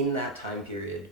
in that time period,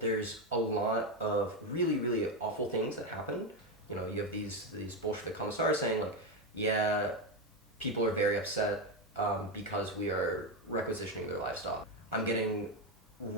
there's a lot of really, really awful things that happen. You have these Bolshevik commissars saying like, yeah, people are very upset because we are requisitioning their livestock. I'm getting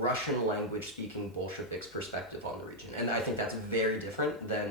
Russian language speaking Bolsheviks' perspective on the region. And I think that's very different than,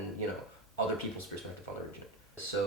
other people's perspective on the region. So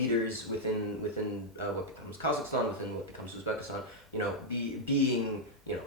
leaders within what becomes Kazakhstan, within what becomes Uzbekistan,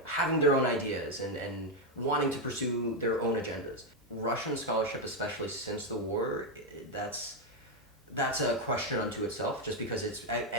having their own ideas and wanting to pursue their own agendas. Russian scholarship, especially since the war, that's a question unto itself, just because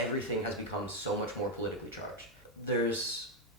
everything has become so much more politically charged. There's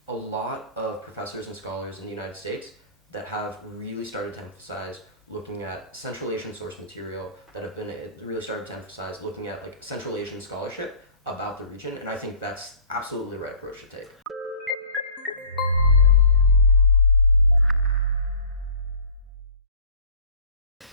a lot of professors and scholars in the United States that have really started to emphasize looking at Central Asian source material, that have been really started to emphasize looking at like Central Asian scholarship about the region, and I think that's absolutely the right approach to take.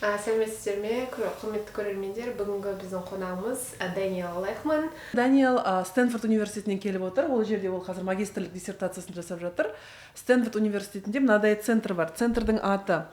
Сәлеметсіздер ме, құрметті көрермендер, бүгінгі біздің қонағымыз Дэниел Леманн. Дэниел Stanford университетінен келіп отыр. Ол жерде ол қазір магистрлік диссертациясын жасап жатыр. Stanford университетінде мынадай центр бар. Центрдің аты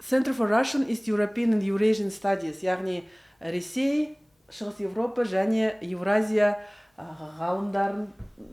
Center for Russian, European and Eurasian Studies, яғни Ресей, Шығыс Еуропа және Евразия ғалымдарын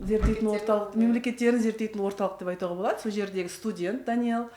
зерттейтін орталық, мемлекеттерін зерттейтін орталық деп айтуға болады. Сол жердегі студент Дэниел.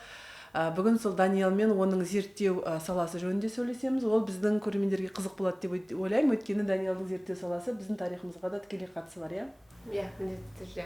Бүгін сол Дэниелмен оның зерттеу саласы жөнінде сөйлесеміз. Ол біздің көрермендерге қызық болады деп ойлаймын, өйткені Дэниелдің зерттеу саласы біздің тарихымызға да тікелей қатысы бар, иә? Yeah, міндетті түрде.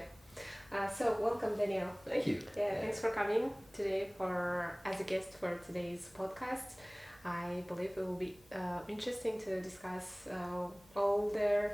So welcome, Daniel. Thank you. Yeah, thanks for coming today as a guest for today's podcast. I believe it will be interesting to discuss all the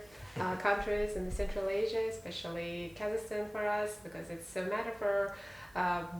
countries in the Central Asia, especially Kazakhstan for us, because it's a matter for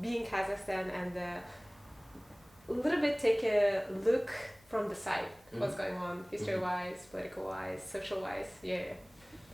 being Kazakhstan and a little bit take a look from the side, what's going on history-wise, political-wise, social-wise.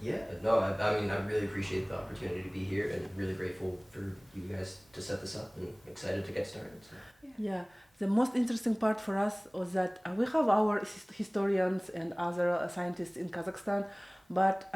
Yeah, no, I mean, I really appreciate the opportunity to be here and really grateful for you guys to set this up and excited to get started. So. Yeah, the most interesting part for us was that we have our historians and other scientists in Kazakhstan, but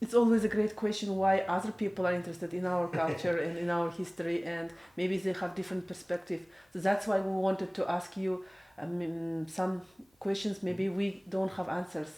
it's always a great question why other people are interested in our culture and in our history, and maybe they have different perspective. So that's why we wanted to ask you some questions maybe we don't have answers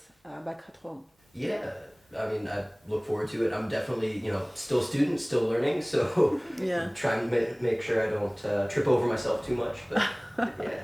back at home. Yeah. I mean, I look forward to it. I'm definitely, still a student, still learning, so yeah. Trying to make sure I don't trip over myself too much, but yeah.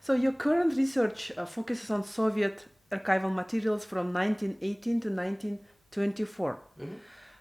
So your current research focuses on Soviet archival materials from 1918 to 1924. Mm-hmm.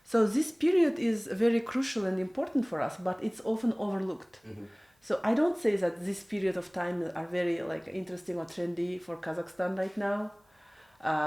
So this period is very crucial and important for us, but it's often overlooked. Mm-hmm. So I don't say that this period of time are very interesting or trendy for Kazakhstan right now.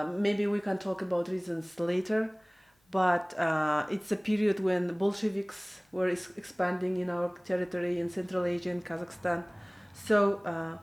Maybe we can talk about reasons later, but it's a period when Bolsheviks were expanding in our territory in Central Asia and Kazakhstan. So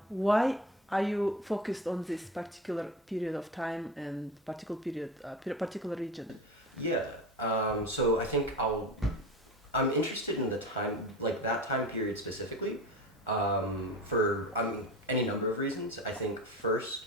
why are you focused on this particular period of time and particular region? Yeah, so I think I'm interested in the time, that time period specifically, for any number of reasons. I think first,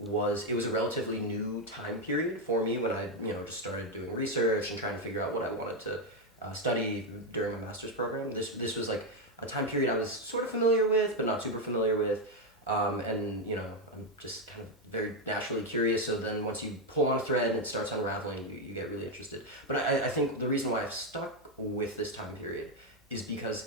it was a relatively new time period for me when I just started doing research and trying to figure out what I wanted to study during my master's program. This was like a time period I was sort of familiar with but not super familiar with, and I'm just kind of very naturally curious, so then once you pull on a thread and it starts unraveling, you get really interested. But I think the reason why I've stuck with this time period is because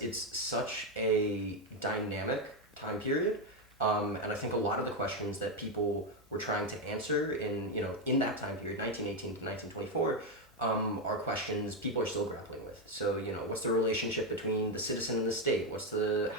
it's such a dynamic time period. And I think a lot of the questions that people were trying to answer in that time period, 1918 to 1924, are questions people are still grappling with. So, what's the relationship between the citizen and the state?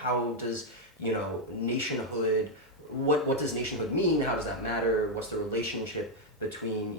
How does, nationhood, what does nationhood mean? How does that matter? What's the relationship between,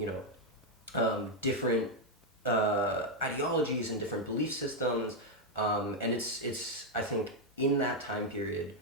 different ideologies and different belief systems? And it's I think in that time period,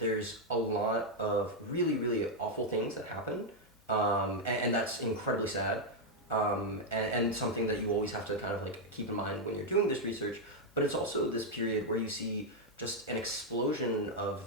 there's a lot of really, really awful things that happen, and that's incredibly sad, and something that you always have to kind of keep in mind when you're doing this research. But it's also this period where you see just an explosion of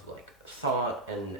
thought and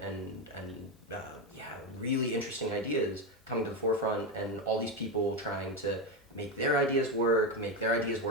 really interesting ideas coming to the forefront, and all these people trying to make their ideas work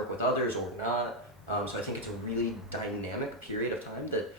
with others or not. So I think it's a really dynamic period of time that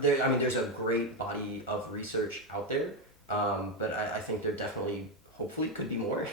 there's a great body of research out there, but I think there definitely, hopefully, could be more.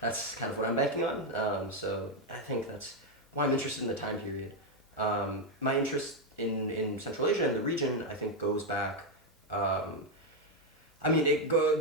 That's kind of what I'm banking on. So I think that's why I'm interested in the time period. My interest in Central Asia and the region, I think, goes back.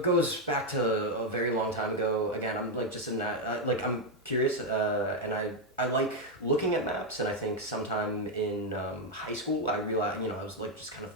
Goes back to a very long time ago. Again, I'm like just in that. I'm curious, and I like looking at maps. And I think sometime in high school, I realized, I was like just kind of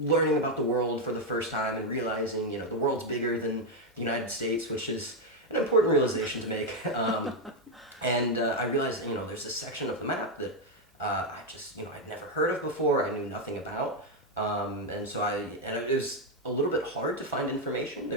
learning about the world for the first time and realizing, the world's bigger than the United States, which is an important realization to make. And I realized, there's this section of the map that I just, I'd never heard of before. I knew nothing about, and it was a little bit hard to find information.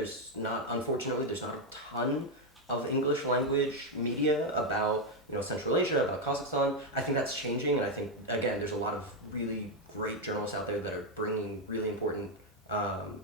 Unfortunately, there's not a ton of English language media about, Central Asia, about Kazakhstan. I think that's changing, and I think, again, there's a lot of really great journalists out there that are bringing really important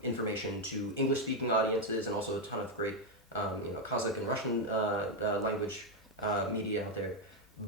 information to English-speaking audiences, and also a ton of great, Kazakh and Russian language media out there.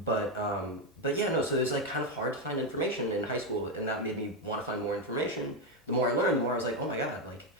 So it was like kind of hard to find information in high school, and that made me want to find more information. The more I learned, the more I was like, oh my god, like,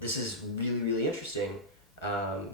this is really, really interesting. Why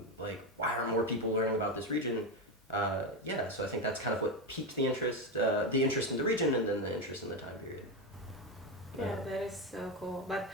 aren't more people learning about this region? So I think that's kind of what piqued the interest in the region, and then the interest in the time period. Yeah, that is so cool. But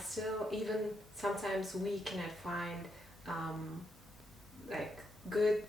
still, even sometimes we cannot find good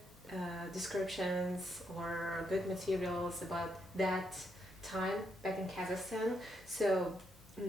descriptions or good materials about that time back in Kazakhstan. So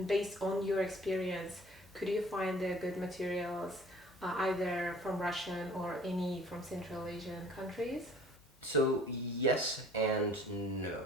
based on your experience, could you find the good materials either from Russian or any from Central Asian countries? So yes and no.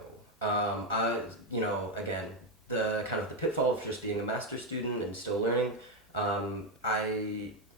Again, the kind of the pitfall of just being a master's student and still learning.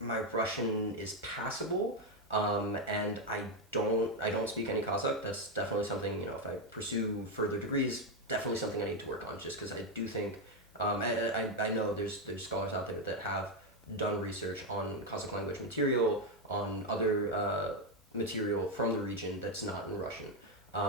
My Russian is passable, and I don't speak any Kazakh. That's definitely something, if I pursue further degrees, definitely something I need to work on, just because I do think I know there's scholars out there that have done research on Kazakh language material, on other material from the region that's not in Russian.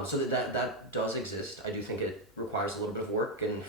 So that does exist. I do think it requires a little bit of work and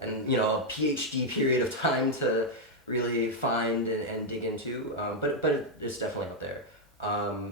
a PhD period of time to really find and dig into. But it's definitely out there.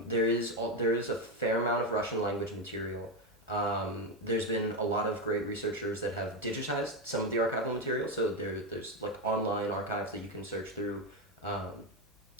There is a fair amount of Russian language material. There's been a lot of great researchers that have digitized some of the archival material, so there's like online archives that you can search through.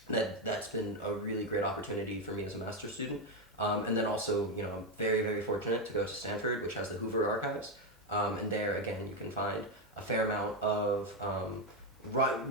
That's been a really great opportunity for me as a master's student. And then also, I'm very, very fortunate to go to Stanford, which has the Hoover Archives. And there, again, you can find a fair amount of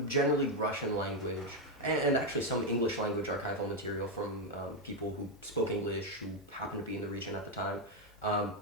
generally Russian language, and actually some English language archival material from people who spoke English, who happened to be in the region at the time.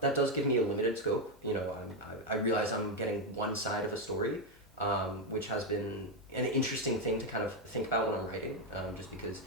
That does give me a limited scope. I realize I'm getting one side of a story, which has been an interesting thing to kind of think about when I'm writing, just because,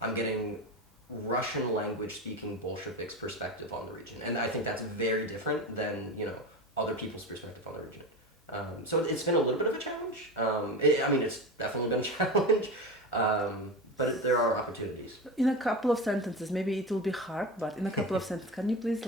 I'm getting Russian language speaking Bolsheviks perspective on the region. And I think that's very different than, other people's perspective on the region. So it's been a little bit of a challenge. It's definitely been a challenge. But there are opportunities. In a couple of sentences, maybe it will be hard, but in a couple of sentences, can you please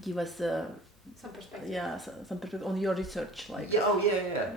give us some perspective? Yeah, some perspective on your research, Yeah.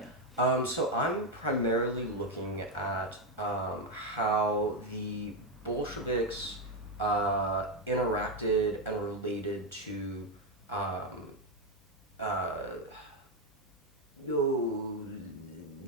So I'm primarily looking at how the Bolsheviks interacted and related to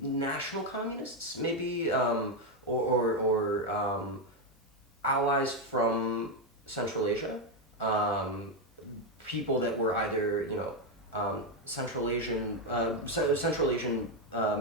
national communists, maybe. Or allies from Central Asia, people that were either Central Asian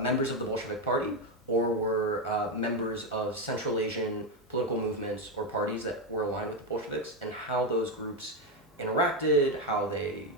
members of the Bolshevik Party, or were members of Central Asian political movements or parties that were aligned with the Bolsheviks, and how those groups interacted, how they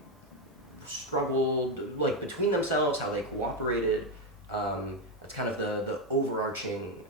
struggled between themselves, how they cooperated. That's kind of the overarching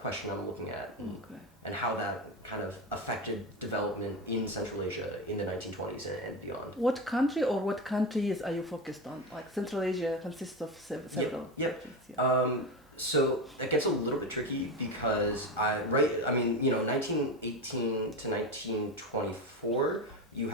question I'm looking at, and how that kind of affected development in Central Asia in the 1920s and beyond. What country or what countries are you focused on? Central Asia consists of several countries. Yeah. So it gets a little bit tricky because 1918 to 1924, you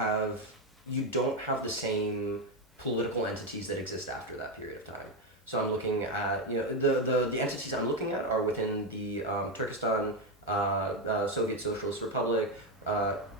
you don't have the same political entities that exist after that period of time. So I'm looking at, the entities I'm looking at are within the Turkestan, Soviet Socialist Republic,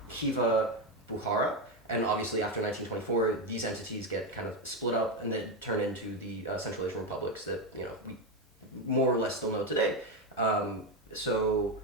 Khiva, Bukhara, and obviously after 1924, these entities get kind of split up and then turn into the Central Asian republics that we more or less still know today. So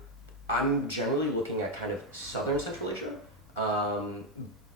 I'm generally looking at kind of southern Central Asia.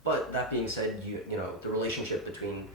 But that being said, the relationship between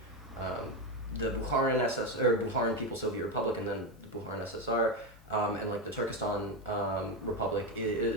the Bukharan People's Soviet Republic and then the Bukharan SSR and like the Turkestan Republic,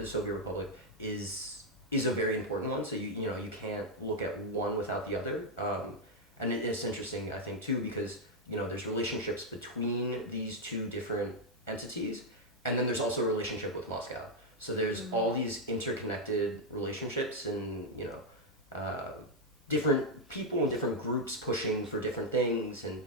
Soviet Republic, is a very important one. So you can't look at one without the other. And it's interesting, I think, too, because there's relationships between these two different entities, and then there's also a relationship with Moscow. So there's all these interconnected relationships and different people and different groups pushing for different things, and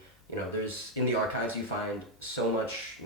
there's in the archives you find so much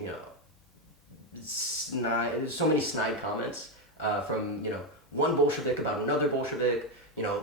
so many snide comments from one Bolshevik about another Bolshevik.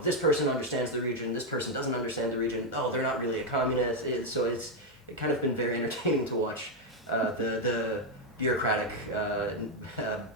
This person understands the region, this person doesn't understand the region. Oh, they're not really a communist. So it's kind of been very entertaining to watch the bureaucratic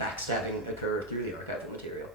backstabbing occur through the archival material.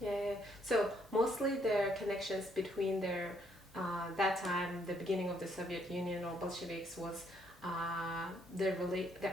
Yeah. So mostly their connections between their that time, the beginning of the Soviet Union or Bolsheviks, was the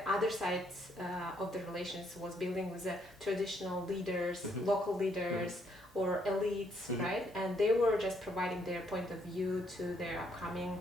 other sides of the relations was building with the traditional leaders, local leaders, or elites, right? And they were just providing their point of view to their upcoming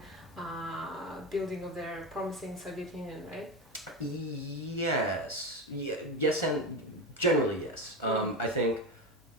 building of their promising Soviet Union, right? Yes, and generally yes. I think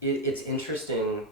it's interesting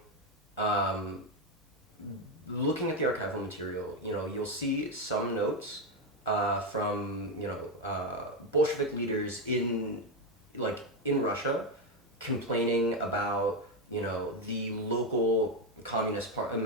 looking at the archival material. You'll see some notes from Bolshevik leaders in Russia complaining about the local Communist Party,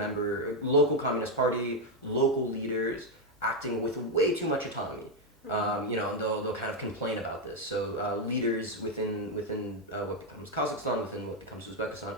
local leaders acting with way too much autonomy. They'll kind of complain about this. So leaders within what becomes Kazakhstan, within what becomes Uzbekistan,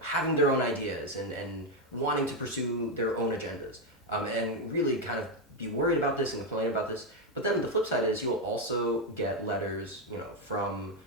having their own ideas and wanting to pursue their own agendas, and really kind of be worried about this and complain about this. But then the flip side is you'll also get letters, from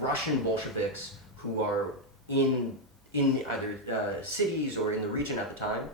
Russian Bolsheviks who are in either cities or in the region at the time,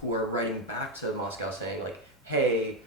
who are writing back to Moscow saying like, hey,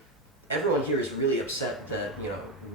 everyone here is really upset that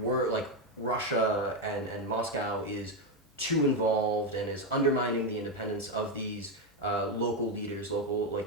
we're like Russia and Moscow is too involved and is undermining the independence of these local leaders, local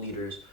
leaders.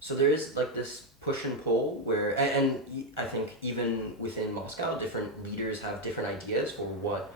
So there is like this push and pull where, and I think even within Moscow, different leaders have different ideas for what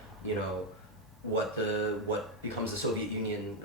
becomes the Soviet Union,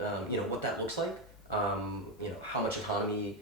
what that looks like, how much autonomy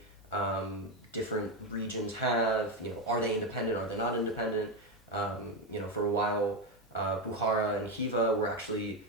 different regions have, are they independent, are they not independent? For a while, Bukhara and Khiva were actually,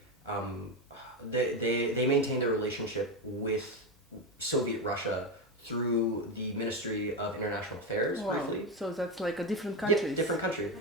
they maintained their relationship with Soviet Russia through the Ministry of International Affairs, briefly. So that's like a different country. Yeah, different country.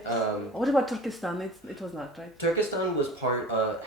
What about Turkestan? It was not, right? Turkestan was part of,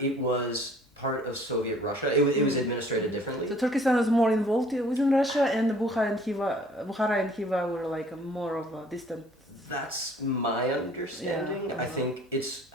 it was part of Soviet Russia. It was administrated differently. So Turkestan was more involved within Russia, and Bukhara and Khiva were like more of a distant. That's my understanding. Yeah, I think that's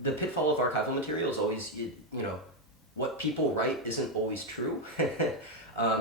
the pitfall of archival material is always what people write isn't always true.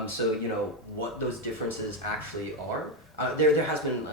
So what those differences actually are. There has been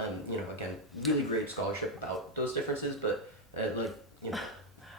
again really great scholarship about those differences, but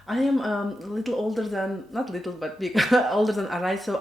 I am a little older than, not little but big, older than Arai. So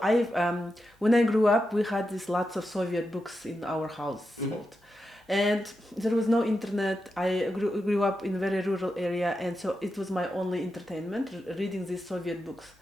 when I grew up, we had these lots of Soviet books in our household. And there was no internet. I grew up in a very rural area, and so it was my only entertainment, reading these Soviet books.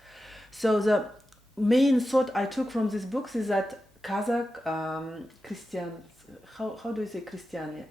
So the main thought I took from these books is that Kazakh Christians, how do you say Christiania?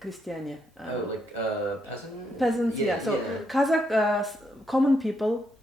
Peasant? Peasants, yeah. So Kazakh common people,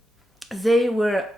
they were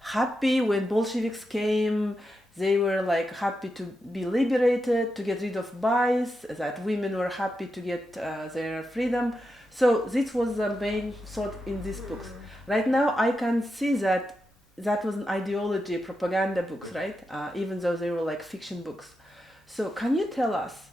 happy when Bolsheviks came. They were like happy to be liberated, to get rid of bias, that women were happy to get their freedom. So this was the main thought in these books. Right now, I can see that was an ideology, propaganda books, right? Even though they were like fiction books. So can you tell us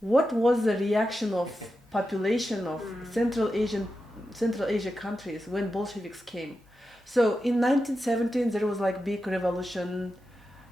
what was the reaction of population of Central Asia countries when Bolsheviks came? So in 1917 there was like big revolution,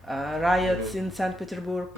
riots in St. Petersburg.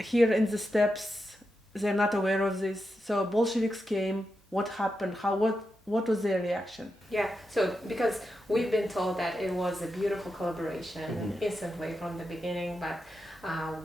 Here in the steppes, they're not aware of this. So Bolsheviks came. What happened? What was their reaction? Yeah, so because we've been told that it was a beautiful collaboration instantly from the beginning, but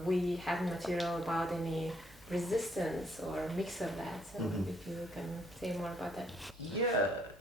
we haven't material about any resistance or mix of that. So if you can say more about that.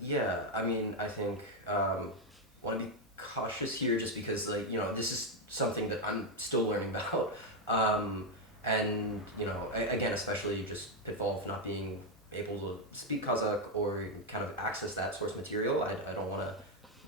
Yeah. I mean, I think want to be cautious here, just because this is something that I'm still learning about, and again, especially just pitfall of not being able to speak Kazakh or kind of access that source material. I don't want to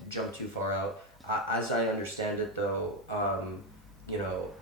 jump too far out. As I understand it, though,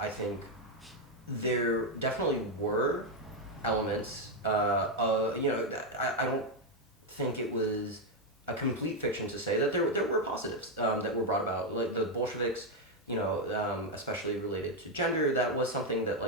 I think there definitely were elements. I don't think it was a complete fiction to say that there were positives that were brought about, like the Bolsheviks. Especially related to gender, that was something that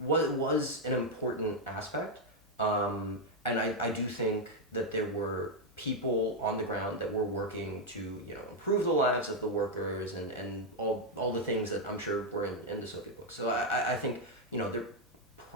was an important aspect. And I do think that there were people on the ground that were working to improve the lives of the workers and all the things that I'm sure were in the Soviet books. So I think there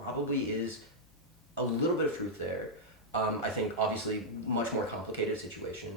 probably is a little bit of truth there. I think obviously much more complicated situation.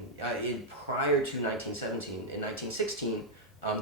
Prior to 1917, in 1916,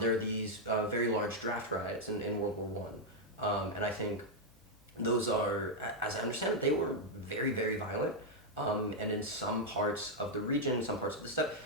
there are these very large draft riots in World War I, and I think those are, as I understand it, they were very, very violent, and in some parts of the region, some parts of the steppe,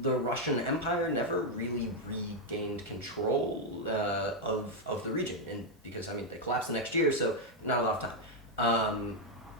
the Russian Empire never really regained control of the region, and because they collapsed the next year, so not a lot of time.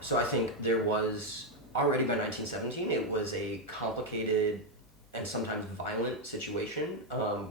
So I think there was already by 1917, it was a complicated and sometimes violent situation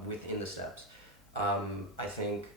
within the steppes. I think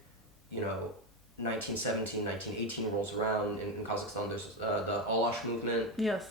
1917, 1918 rolls around in Kazakhstan. There's the Alash movement. Yes.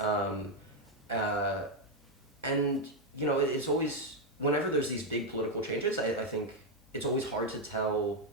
And it's always, whenever there's these big political changes, I think it's always hard to tell.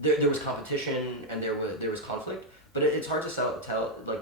There was competition and there was conflict, but it's hard to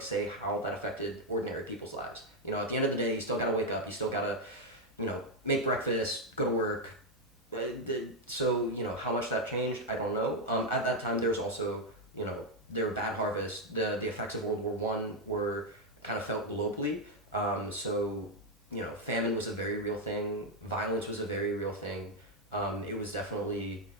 say how that affected ordinary people's lives. At the end of the day, you still gotta wake up. You still gotta make breakfast, go to work. So, how much that changed, I don't know. At that time, there was also, there were bad harvests. The effects of World War I were kind of felt globally. So, famine was a very real thing. Violence was a very real thing. It was definitely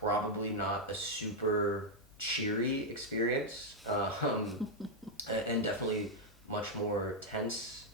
probably not a super cheery experience, and definitely much more tense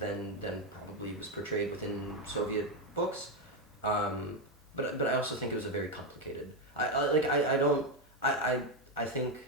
than probably was portrayed within Soviet books. But I also think it was a very complicated. I think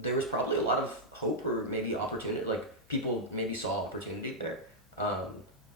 there was probably a lot of hope or maybe opportunity. People maybe saw opportunity there.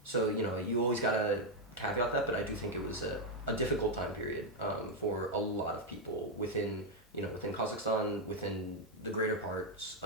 So you always gotta caveat that. But I do think it was a difficult time period for a lot of people within Kazakhstan, within the greater parts,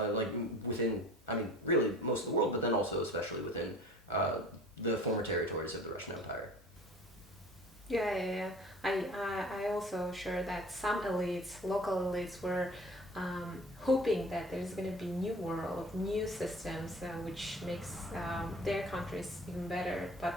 within really most of the world, but then also especially within the former territories of the Russian Empire. Yeah. I also sure that some elites, local elites, were hoping that there's going to be new world, new systems, which makes their countries even better. But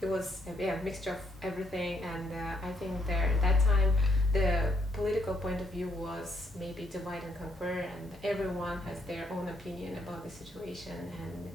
it was a mixture of everything, and I think at that time the political point of view was maybe divide and conquer, and everyone has their own opinion about the situation, and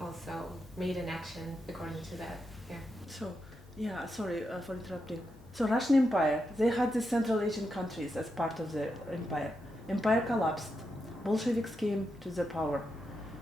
also made an action according to that. So, sorry for interrupting. So Russian Empire, they had the Central Asian countries as part of their empire. Empire collapsed. Bolsheviks came to the power.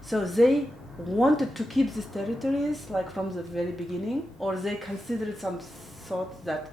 So they wanted to keep these territories from the very beginning, or they considered some thought that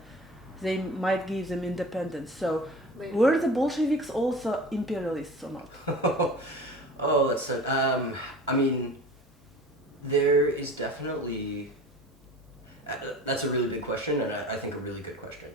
they might give them independence. So were the Bolsheviks also imperialists or not? Oh, that's there is definitely. That's a really big question, and I think a really good question.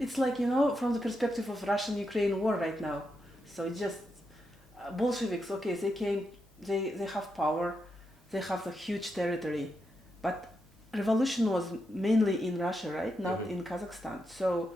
It's from the perspective of Russian-Ukraine war right now. So it's just Bolsheviks, okay, they came they have power, they have a huge territory, but revolution was mainly in Russia, right? Not in Kazakhstan. So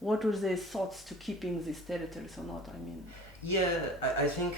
what were their thoughts to keeping these territories or not? I mean, yeah, I think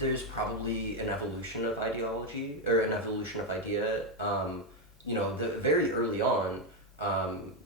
there's probably an evolution of ideology or an evolution of idea. Very early on,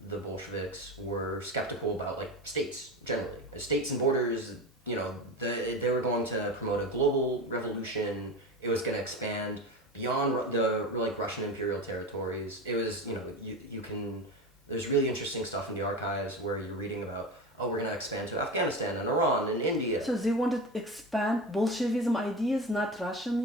the Bolsheviks were skeptical about like states generally, states and borders. They were going to promote a global revolution. It was going to expand beyond the like Russian imperial territories. It was, you can. There's really interesting stuff in the archives where you're reading about, we're going to expand to Afghanistan and Iran and India. So they wanted to expand Bolshevism ideas, not Russian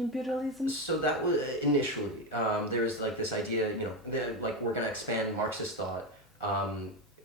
imperialism? So that was initially, there was like this idea, that like we're going to expand Marxist thought,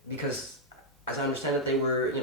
because as I understand it, they were,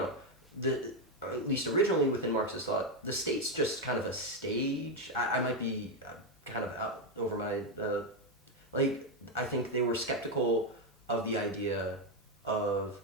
at least originally within Marxist thought, the state's just kind of a stage. I might be kind of out over my, I think they were skeptical of the idea of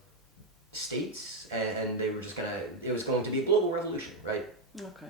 states, and they were just it was going to be a global revolution, right? Okay.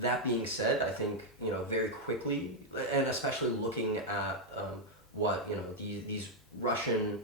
That being said, I think, very quickly, and especially looking at what, these Russian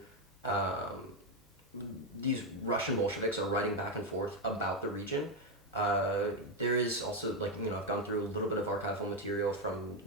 Bolsheviks are writing back and forth about the region. There is also, I've gone through a little bit of archival material from,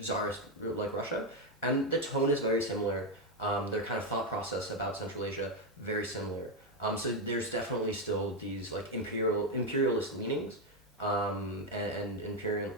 Tsarist, Russia, and the tone is very similar. Their kind of thought process about Central Asia, very similar. So there's definitely still these, imperialist leanings, and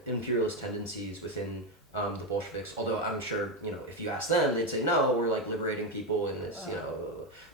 imperialist tendencies within the Bolsheviks. Although I'm sure, if you ask them, they'd say, no, we're, liberating people and it's,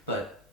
but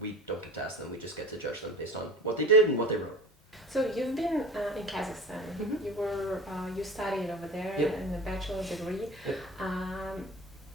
we don't get to ask them. We just get to judge them based on what they did and what they wrote. So you've been in Kazakhstan. You studied over there in a bachelor's degree. Yep.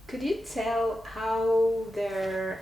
Could you tell how the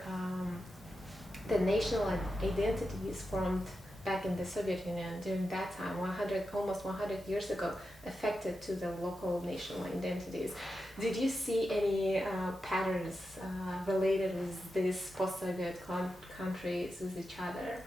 national identity is formed back in the Soviet Union during that time, almost 100 years ago, affected to the local national identities? Did you see any patterns related with these post-Soviet countries with each other?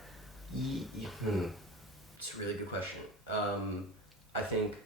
It's a really good question. I think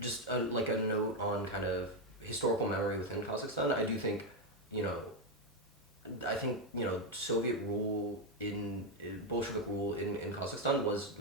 just a note on kind of historical memory within Kazakhstan. I do think, Soviet rule Bolshevik rule in Kazakhstan was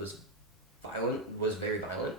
very violent,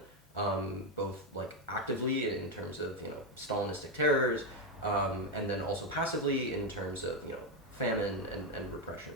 both actively in terms of, Stalinistic terrors, and then also passively in terms of, famine and repression.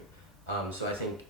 So I think,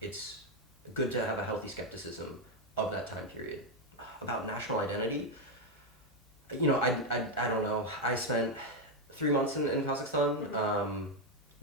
it's good to have a healthy skepticism of that time period. About national identity, I don't know. I spent 3 months in Kazakhstan.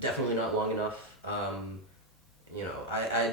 Definitely not long enough. I'd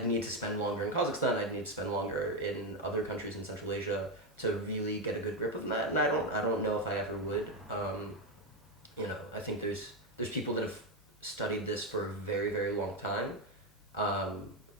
need to spend longer in Kazakhstan. I'd need to spend longer in other countries in Central Asia to really get a good grip of that. And I don't know if I ever would. I think there's people that have studied this for a very, very long time,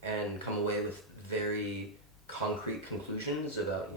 and come away with very concrete conclusions about,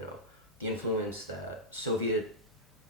the influence that Soviet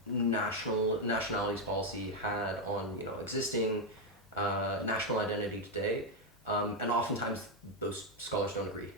nationalities policy had on, existing national identity today. And oftentimes those scholars don't agree.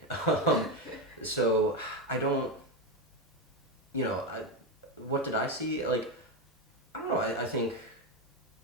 So I don't, what did I see? I don't know, I think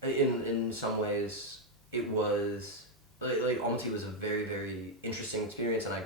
in some ways it was, Almaty was a very, very interesting experience, and I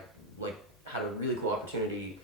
had a really cool opportunity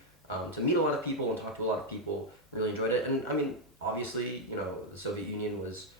to meet a lot of people and talk to a lot of people. Really enjoyed it. And I mean, obviously, the Soviet Union was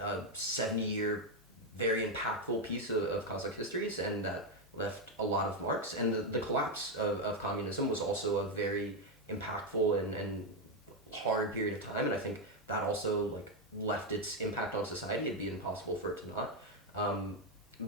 a 70-year, very impactful piece of Kazakh histories, and that left a lot of marks. And the collapse of communism was also a very impactful and hard period of time, and I think that also left its impact on society. It'd be impossible for it to not.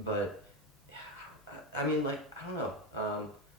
But I mean, I don't know.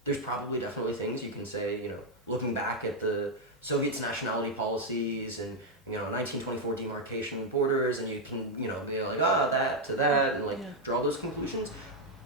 There's probably definitely things you can say, looking back at the Soviets' nationality policies and, 1924 demarcation of borders, and you can, be that to that, and draw those conclusions.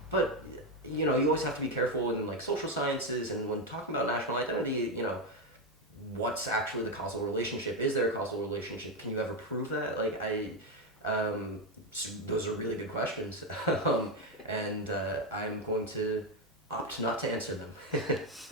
But, you always have to be careful in social sciences, and when talking about national identity, what's actually the causal relationship? Is there a causal relationship? Can you ever prove that? Those are really good questions. And I'm going to opt not to answer them.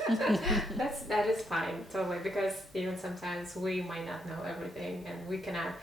That is fine, totally, because even sometimes we might not know everything, and we cannot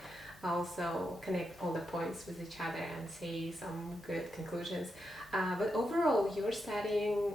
also connect all the points with each other and see some good conclusions. But overall, you're studying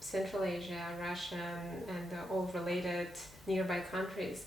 Central Asia, Russian, and all related nearby countries.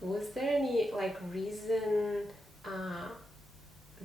Was there any reason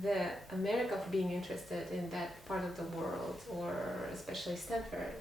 the America for being interested in that part of the world, or especially Stanford?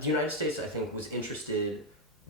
The United States, I think, was interested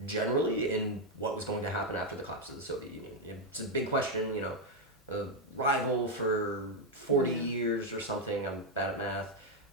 generally in what was going to happen after the collapse of the Soviet Union. It's a big question, a rival for 40 years or something, I'm bad at math,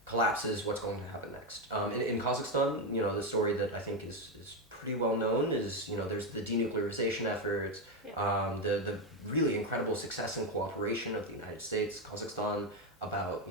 collapses, what's going to happen next? In Kazakhstan, the story that I think is pretty well known is, there's the denuclearization efforts, the really incredible success and cooperation of the United States, Kazakhstan, about,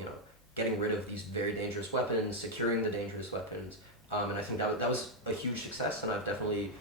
getting rid of these very dangerous weapons, securing the dangerous weapons. And I think that was a huge success, and I've definitely,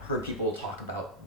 heard people talk about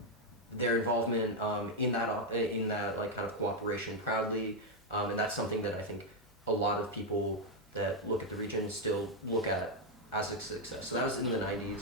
their involvement in that kind of cooperation proudly, and that's something that I think a lot of people that look at the region still look at as a success. So that was in the 90s.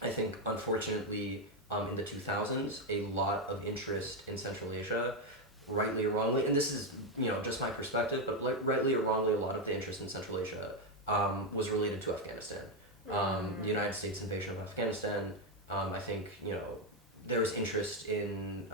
I think, unfortunately, in the 2000s, a lot of interest in Central Asia, rightly or wrongly, and this is, just my perspective, but rightly or wrongly, a lot of the interest in Central Asia was related to Afghanistan. The United States invasion of Afghanistan, I think, there was interest in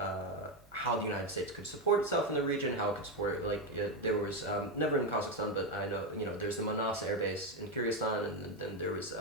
how the United States could support itself in the region, how it could support it. There was, never in Kazakhstan, but I know, there's the Manas Air Base in Kyrgyzstan, and then there was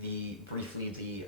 briefly the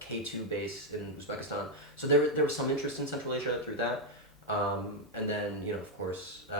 K2 base in Uzbekistan. So there was some interest in Central Asia through that. And then, of course,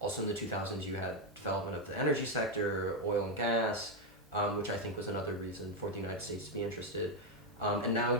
also in the 2000s, you had development of the energy sector, oil and gas, which I think was another reason for the United States to be interested. And now,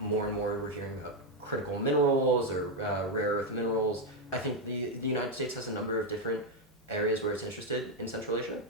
more and more we're hearing about critical minerals or rare earth minerals. I think the United States has a number of different areas where it's interested in Central Asia.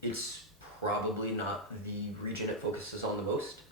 It's probably not the region it focuses on the most,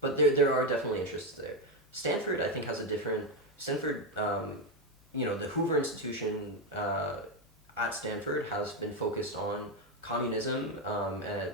but there are definitely interests there. Stanford, I think, has a different... Stanford, the Hoover Institution at Stanford has been focused on communism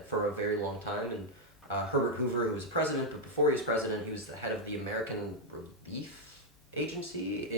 for a very long time, and Herbert Hoover, who was president, but before he was president, he was the head of the American Relief Agency,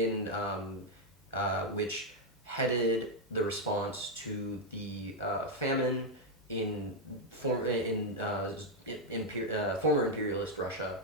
which headed the response to the famine in former imperialist Russia,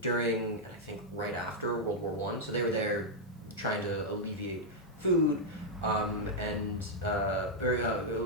during, I think, right after World War I. So they were there trying to alleviate food and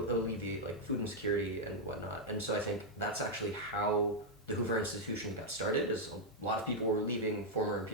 alleviate food insecurity and whatnot. And so I think that's actually how the Hoover Institution got started. Is a lot of people were leaving former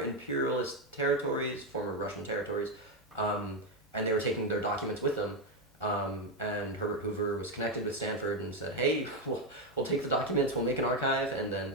imperialist territories, former Russian territories, and they were taking their documents with them. And Herbert Hoover was connected with Stanford and said, "Hey, we'll take the documents, we'll make an archive." And then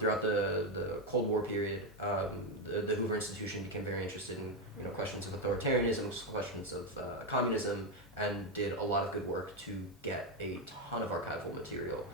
throughout the Cold War period, the Hoover Institution became very interested in questions of authoritarianism, questions of communism, and did a lot of good work to get a ton of archival material,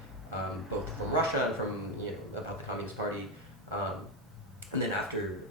both from Russia and from about the Communist Party. And then after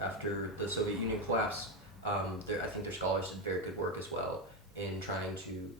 the Soviet Union collapsed, I think their scholars did very good work as well in trying to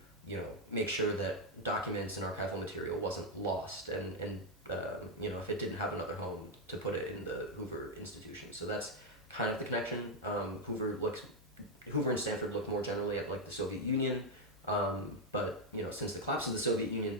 make sure that documents and archival material wasn't lost, and if it didn't have another home, to put it in the Hoover Institution. So that's kind of the connection. Hoover and Stanford look more generally at the Soviet Union, but since the collapse of the Soviet Union,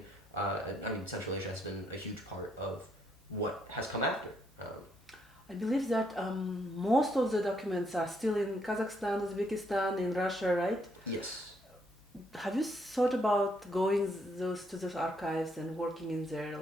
Central Asia has been a huge part of what has come after. I believe that most of the documents are still in Kazakhstan, Uzbekistan, in Russia, right? Yes. Have you thought about going to those archives and working in there,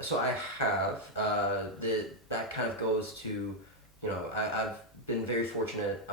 So I have. That kind of goes to, I've been very fortunate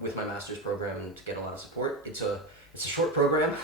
with my master's program to get a lot of support. It's a short program.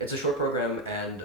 It's a short program, and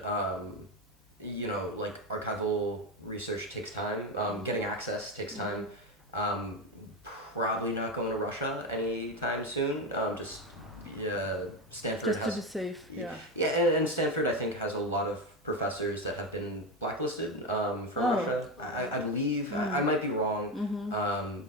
archival research takes time. Getting access takes time. Probably not going to Russia anytime soon. Stanford just to be safe. Yeah, and Stanford, I think, has a lot of professors that have been blacklisted from Russia. I believe. I might be wrong.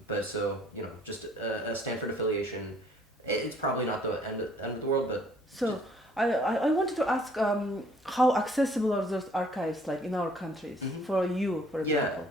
But so just a Stanford affiliation it's probably not the end of the world, but so I wanted to ask how accessible are those archives like in our countries for you, for example?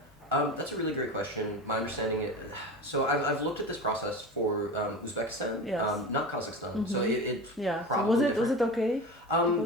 That's a really great question. My understanding is, so I've looked at this process for Uzbekistan, Yes. Not Kazakhstan. So it Yeah. So probably was it okay?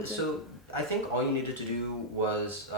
So I think all you needed to do was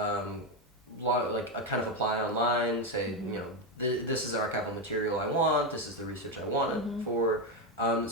like kind of apply online, say you know this is the archival material I want, this is the research I want it for.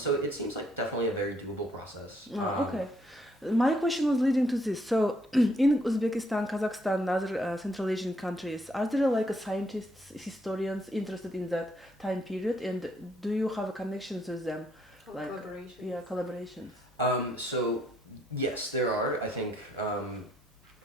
So it seems like definitely a very doable process. Okay. My question was leading to this. So in Uzbekistan, Kazakhstan, and other Central Asian countries, are there like scientists, historians interested in that time period, and do you have connections with them? Like Collaboration. Yeah, collaborations. So yes, there are. I think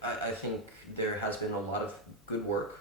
I think there has been a lot of good work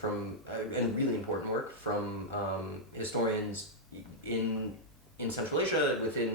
from and really important work from historians in Central Asia within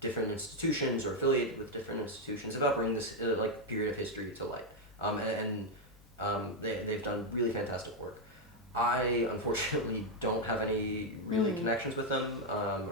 different institutions or affiliated with different institutions about bringing this like period of history to light. They've done really fantastic work. I unfortunately don't have any really connections with them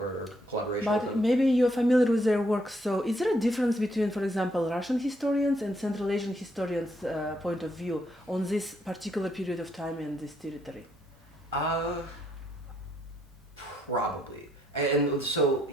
or collaboration with But them. maybe you're familiar with their work. So is there a difference between, for example, Russian historians and Central Asian historians' point of view on this particular period of time and this territory? Probably. And so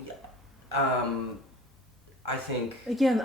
I think Again,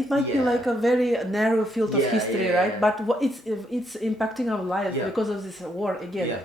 it might be like a very narrow field of history, right? Yeah. But it's impacting our lives because of this war. Again,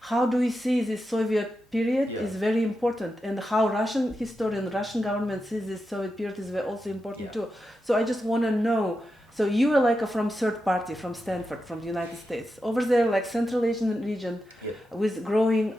how do we see this Soviet period is very important, and how Russian historian, Russian government sees this Soviet period is also important too. So I just want to know. So you are like from third party, from Stanford, from the United States. Over there, like Central Asian region, with growing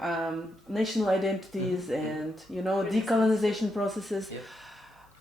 national identities and decolonization processes.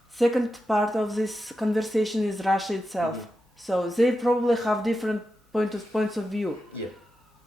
Second part of this conversation is Russia itself. So they probably have different points of view.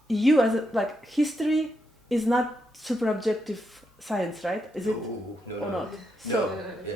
You as history is not super objective science, right? Is it or not? So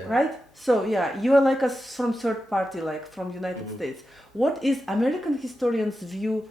right? So you are like from third party, like from United States. What is American historians' view?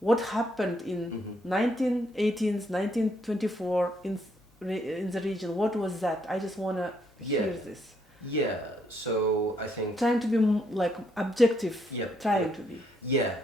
What happened in 1918s, 1924 in the region? What was that? I just want to hear this. Yeah, so I think trying to be like objective. Trying to be. Yeah.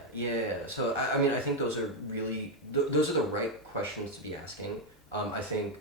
So I mean, I think those are really those are the right questions to be asking. I think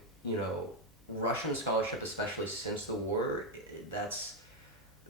Russian scholarship, especially since the war, that's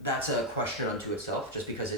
a question unto itself. Just because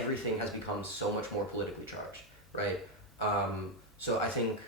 everything has become so much more politically charged, right? So I think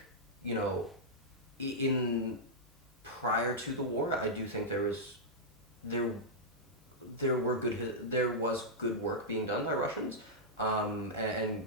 in prior to the war, I do think there was good work being done by Russians, and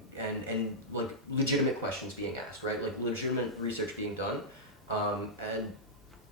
like legitimate questions being asked, right? Like legitimate research being done, and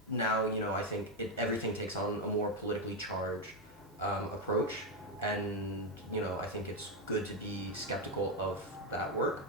now I think everything takes on a more politically charged approach, and I think it's good to be skeptical of that work.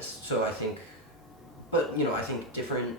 So I think, but I think different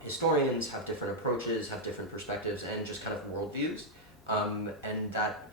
historians have different approaches, have different perspectives, and just kind of worldviews, and that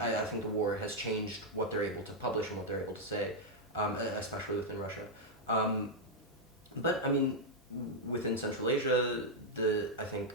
I think the war has changed what they're able to publish and what they're able to say, especially within Russia. But I mean, within Central Asia, I think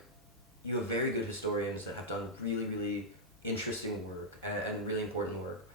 you have very good historians that have done really, really interesting work and really important work.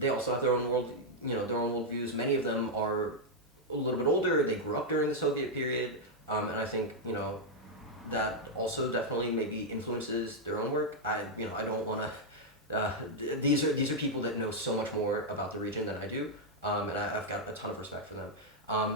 They also have their own worldviews. Many of them are a little bit older. They grew up during the Soviet period, and I think that also definitely maybe influences their own work. I don't want to. These are people that know so much more about the region than I do, and I've got a ton of respect for them.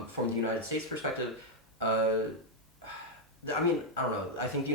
From the United States perspective, I mean, I don't know. I think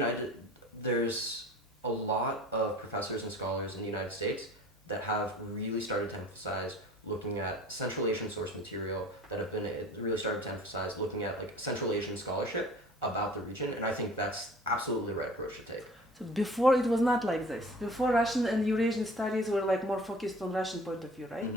there's a lot of professors and scholars in the United States that have really started to emphasize looking at Central Asian source material, that have been really started to emphasize looking at like Central Asian scholarship about the region, and I think that's absolutely the right approach to take. So before it was not like this. Before Russian and Eurasian studies were like more focused on Russian point of view, right?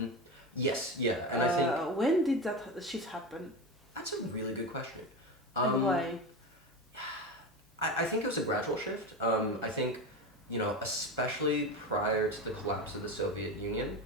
Yes, and I think when did that shift happen? That's a really good question. And why? I think it was a gradual shift. I think especially prior to the collapse of the Soviet Union,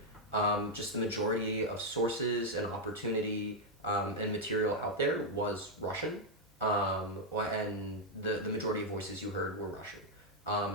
just the majority of sources and opportunity and material out there was Russian. and the majority of voices you heard were Russian.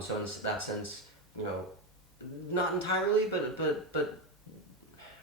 So in that sense, you know, not entirely, but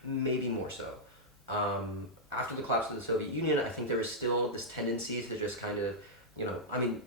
maybe more so. After the collapse of the Soviet Union, I think there was still this tendency to just kind of, you know, I mean,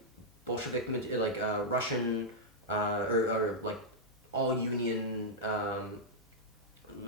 Bolshevik, like Russian, or like all Union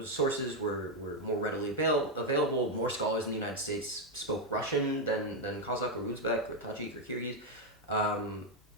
sources were more readily available. More scholars in the United States spoke Russian than Kazakh or Uzbek or Tajik or Kyrgyz.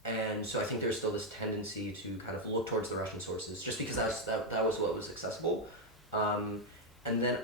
And so I think there's still this tendency to kind of look towards the Russian sources, just because that was what was accessible. And then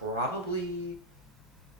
probably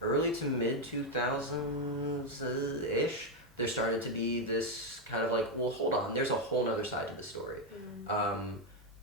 early to mid 2000s-ish, there started to be this kind of like, well, hold on, there's a whole nother side to the story.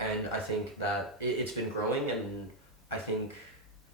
And I think that it's been growing, and I think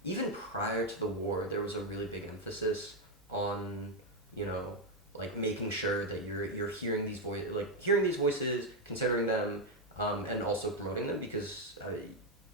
even prior to the war, there was a really big emphasis on, you know, like making sure that you're hearing these voices, considering them, and also promoting them, because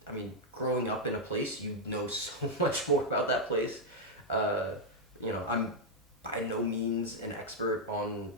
I mean, growing up in a place, you know so much more about that place. You know, I'm by no means an expert on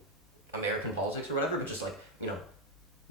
American politics or whatever, but just like, you know,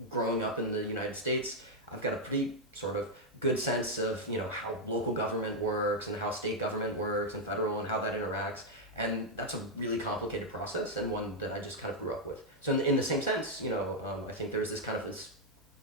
growing up in the United States, I've got a pretty sort of good sense of, you know, how local government works and how state government works and federal and how that interacts. And that's a really complicated process, and one that I just kind of grew up with. So in the same sense, you know, I think there's this kind of this,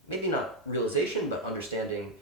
maybe not realization, but understanding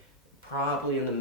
probably in the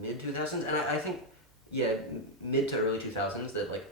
mid-2000s, and I think, yeah, mid to early 2000s, that like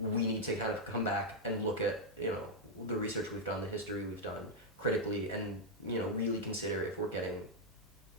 we need to kind of come back and look at, you know, the research we've done, the history we've done critically, and, you know, really consider if we're getting,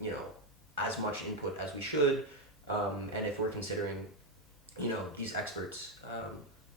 you know, as much input as we should, and if we're considering, you know, these experts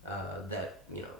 that, you know,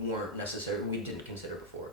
weren't necessary, we didn't consider before.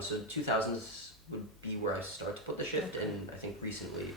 So 2000s would be where I start to put the shift, and I think recently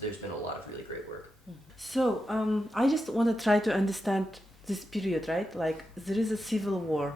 there's been a lot of really great work. So I just want to try to understand this period, right? Like there is a civil war,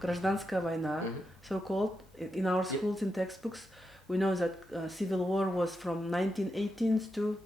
гражданская война, so-called. In our schools, in textbooks, we know that civil war was from 1918s to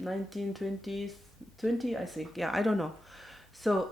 1920s, 20, I think. Yeah, I don't know. So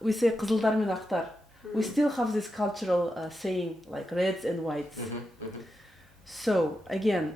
we say қызылдар мен ақтар. We still have this cultural saying like reds and whites. So again,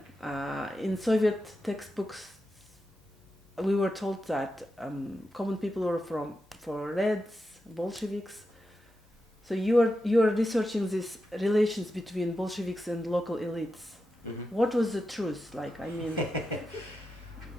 in Soviet textbooks, we were told that common people were for reds, Bolsheviks. So you are researching these relations between Bolsheviks and local elites. What was the truth? Like, I mean,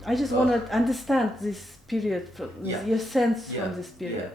I just want to understand this period, your sense from this period.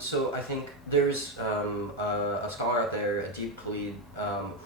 So I think there's a scholar out there, Adib Khalid,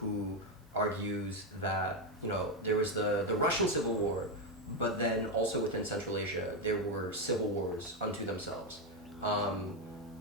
who argues that, you know, there was the Russian Civil War, but then also within Central Asia there were civil wars unto themselves.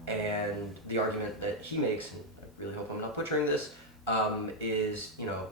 And the argument that he makes, and I really hope I'm not butchering this, is, you know,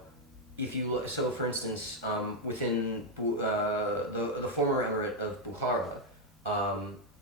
if you look, so for instance, within the former emirate of Bukhara,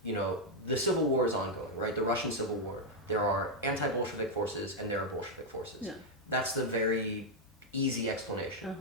you know, the civil war is ongoing, right? The Russian Civil War. There are anti-Bolshevik forces and there are Bolshevik forces. Yeah. That's the very easy explanation.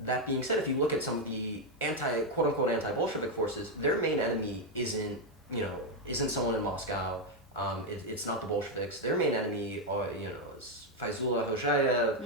That being said, if you look at some of the quote-unquote anti-Bolshevik forces, their main enemy isn't someone in Moscow. It's not the Bolsheviks. Their main enemy are, you know, is Fayzullah Hojayev,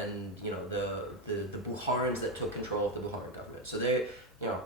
and, you know, the Bukharans that took control of the Bukharan government. So they're, you know,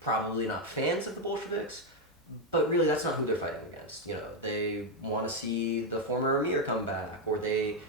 probably not fans of the Bolsheviks, but really that's not who they're fighting against. You know, they want to see the former emir come back, or they,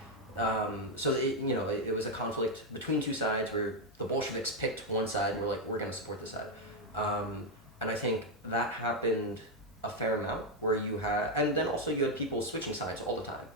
so it was a conflict between two sides where the Bolsheviks picked one side and were like, we're going to support this side. And I think that happened a fair amount, where you had, and then also you had people switching sides all the time,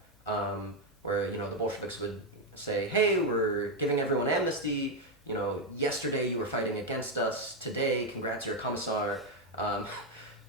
where, you know, the Bolsheviks would say, hey, we're giving everyone amnesty, you know, yesterday you were fighting against us, today, congrats, you're a commissar,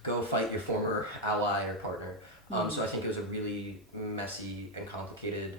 go fight your former ally or partner. So I think it was a really messy and complicated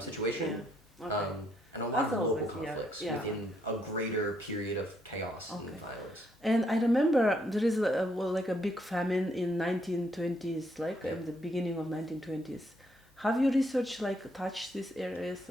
situation. Yeah. Okay. And a lot of local conflicts within a greater period of chaos and violence. And I remember there is like a big famine in 1920s, like at the beginning of 1920s. Have you researched, like, touched these areas?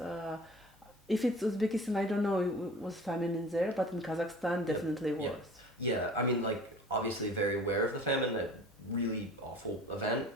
If it's Uzbekistan, I don't know, it was famine in there, but in Kazakhstan definitely was. Yeah, I mean, like, obviously very aware of the famine. That really awful event.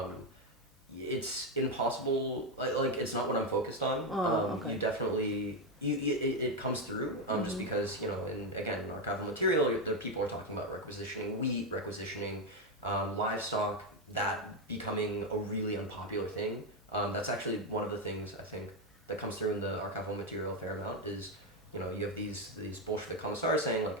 It's impossible. Like it's not what I'm focused on. Okay. You definitely it comes through just because in again archival material, the people are talking about requisitioning wheat, requisitioning livestock, that becoming a really unpopular thing. That's actually one of the things I think that comes through in the archival material a fair amount is you have these Bolshevik commissars saying like,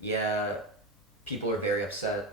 yeah, people are very upset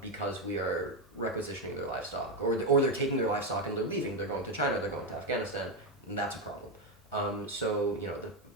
because we are requisitioning their livestock, or they're taking their livestock and they're leaving. They're going to China, they're going to Afghanistan, and that's a problem. So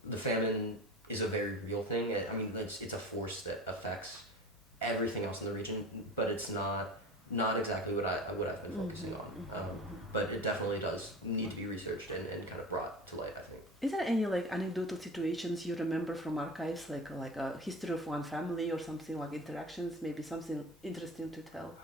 the famine is a very real thing. I mean, it's a force that affects everything else in the region, but it's not exactly what I've been focusing on. But it definitely does need to be researched and kind of brought to light, I think. Is there any like anecdotal situations you remember from archives, like a history of one family or something, like interactions, maybe something interesting to tell?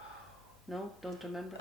No, don't remember.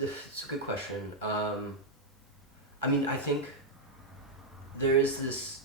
It's a good question. I mean, I think there is this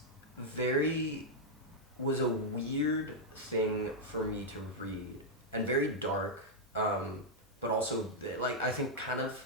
was a weird thing for me to read and very dark, but also like I think kind of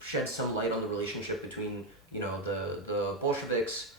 shed some light on the relationship between the Bolsheviks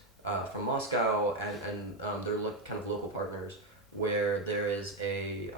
from Moscow and their kind of local partners, where there is a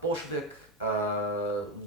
Bolshevik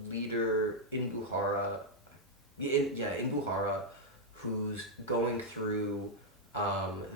leader in Bukhara, in Bukhara, who's going through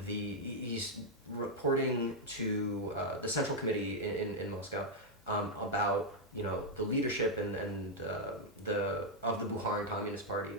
he's reporting to the Central Committee in Moscow about the leadership and of the Bukharan Communist Party.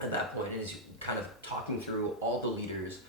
At that point, is kind of talking through all the leaders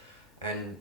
and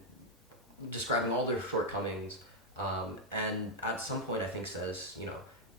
describing all their shortcomings, and at some point I think says,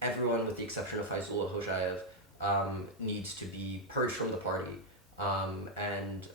everyone with the exception of Fayzullah Hoxhayev needs to be purged from the party, and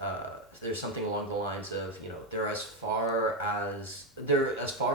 there's something along the lines of, they're as far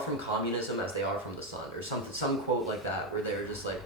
from communism as they are from the sun, or some quote like that, where they're just like,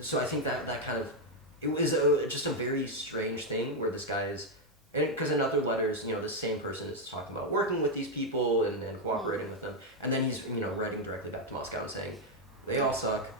so I think that kind of, it was just a very strange thing where this guy is, because in other letters, the same person is talking about working with these people and cooperating with them, and then he's, writing directly back to Moscow and saying, they all suck,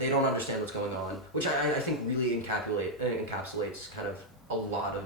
they don't understand what's going on, which I think really encapsulates kind of a lot of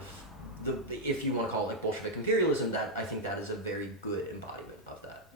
if you want to call it like Bolshevik imperialism, that I think that is a very good embodiment of that.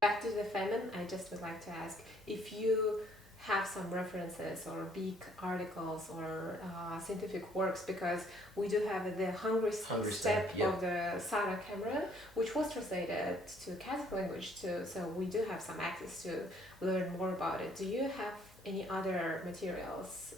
Back to the famine, I just would like to ask if you have some references or big articles or scientific works, because we do have the Hungry Step yeah. of the Sarah Cameron, which was translated to Kazakh language too, so we do have some access to learn more about it. Do you have any other materials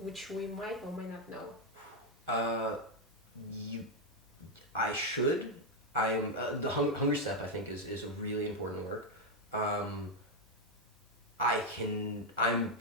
which we might or might not know? I should. The Hungry Step, I think, is a really important work. I'm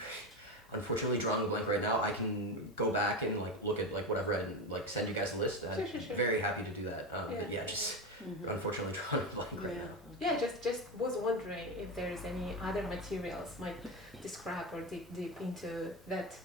unfortunately drawing a blank right now. I can go back and look at what I've read and send you guys a list. I'm Sure. very happy to do that. But yeah, just unfortunately drawing a blank right now. Yeah, just was wondering if there is any other materials might describe or dig deep into that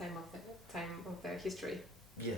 time of the history. Yeah.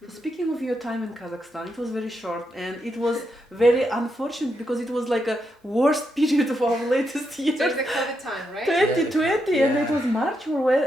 So speaking of your time in Kazakhstan, it was very short and it was very unfortunate because it was like a worst period of our latest year. So it's the COVID time, right? 2020, and it was March or when?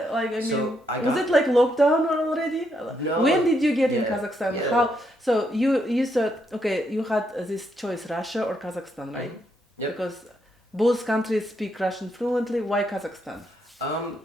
Was it like lockdown already? No. When did you get in Kazakhstan? Yeah. How? So you said, okay, you had this choice, Russia or Kazakhstan, right? Yep. Because both countries speak Russian fluently. Why Kazakhstan?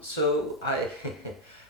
So I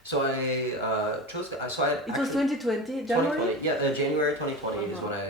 chose. It was 2020, January. 2020, yeah, January 2020 is when I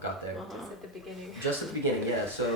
got there. Just at the beginning. Just at the beginning, yeah. So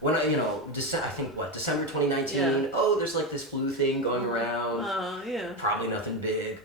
when I think December 2019. Yeah. Oh, there's this flu thing going around. Yeah. Probably nothing big.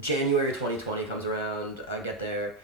January 2020 comes around. I get there.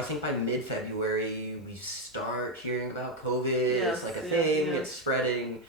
I think by mid-February we start hearing about COVID. Yes, it's a thing. It's spreading.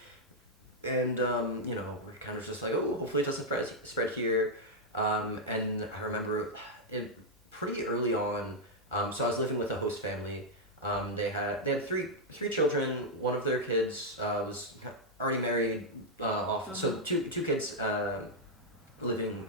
And we're kind of just oh, hopefully it doesn't spread here. And I remember it pretty early on. So I was living with a host family. They had three children. One of their kids was already married off. So two kids living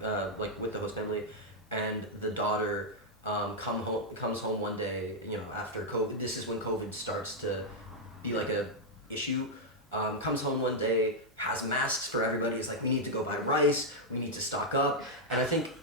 with the host family, and the daughter comes home one day. After COVID, this is when COVID starts to be a issue. comes home one day, has masks for everybody. He's like, we need to go buy rice, we need to stock up. And I think,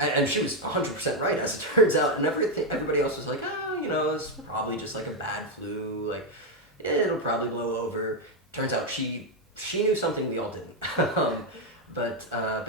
and she was 100% right, as it turns out. And everybody else was like, oh, you know, it's probably just like a bad flu, like, it'll probably blow over. Turns out she knew something we all didn't. But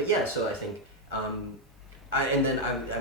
yeah, so I think, I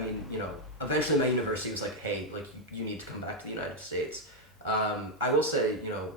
mean, you know, eventually my university was like, hey, like, you need to come back to the United States. I will say, you know,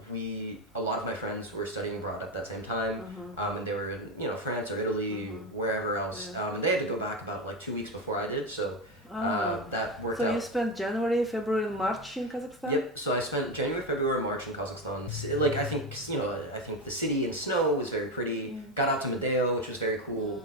a lot of my friends were studying abroad at that same time, and they were in, you know, France or Italy, wherever else, and they had to go back about like 2 weeks before I did, so that worked out. So you spent January, February, and March in Kazakhstan? Yep, so I spent January, February, March in Kazakhstan. Like, I think, you know, I think the city in snow was very pretty, got out to Medeo, which was very cool,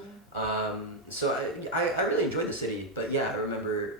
so I really enjoyed the city, but yeah, I remember,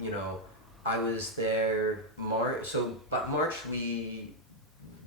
you know, I was there but March the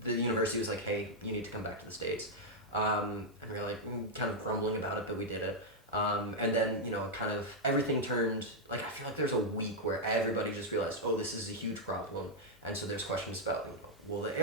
university was like, hey, you need to come back to the States. And we were like kind of grumbling about it, but we did it. And then, you know, kind of everything turned, like, I feel like there's a week where everybody just realized, oh, this is a huge problem. And so there's questions about, you know, will the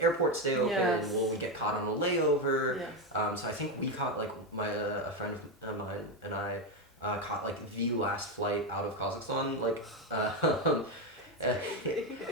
airport stay open? Yes. Will we get caught on a layover? Yes. So I think we caught, like, a friend of mine and I caught like the last flight out of Kazakhstan. Like,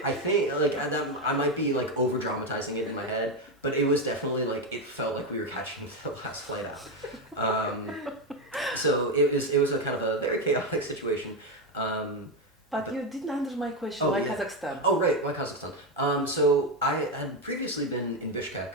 I think like I might be like over dramatizing it in my head, but it was definitely like it felt like we were catching the last flight out. So it was a kind of a very chaotic situation. But you didn't answer my question. Why Kazakhstan? Oh right, why Kazakhstan? So I had previously been in Bishkek.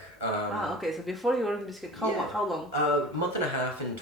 Okay. So before you were in Bishkek, how long? A month and a half in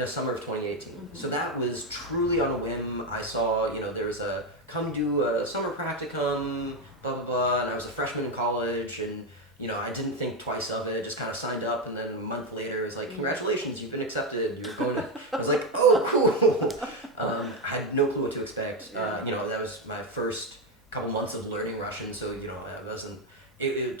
summer of 2018. So that was truly on a whim. I saw, you know, there was a come do a summer practicum, blah blah blah, and I was a freshman in college, and you know, I didn't think twice of it. Just kind of signed up, and then a month later, it was like, congratulations, you've been accepted. You're going. I was like, oh, cool. I had no clue what to expect. You know, that was my first couple months of learning Russian, so you know, I wasn't. It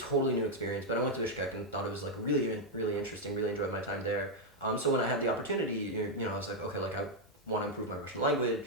totally new experience, but I went to Bishkek and thought it was like really interesting. Really enjoyed my time there. So when I had the opportunity, you know, I was like, okay, like I want to improve my Russian language.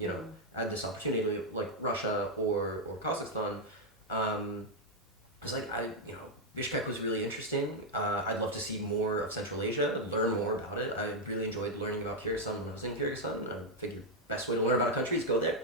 You know, I had this opportunity like Russia or Kazakhstan. I was like, you know, Bishkek was really interesting. I'd love to see more of Central Asia, learn more about it. I really enjoyed learning about Kyrgyzstan when I was in Kyrgyzstan. I figured best way to learn about a country is go there.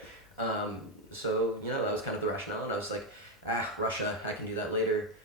So you know, that was kind of the rationale, and I was like, Russia, I can do that later.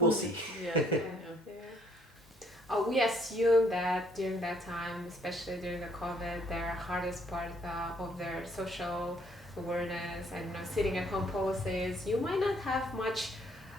We'll see. We assume that during that time, especially during the COVID, their hardest part of their social awareness and, you know, sitting at home policies, you might not have much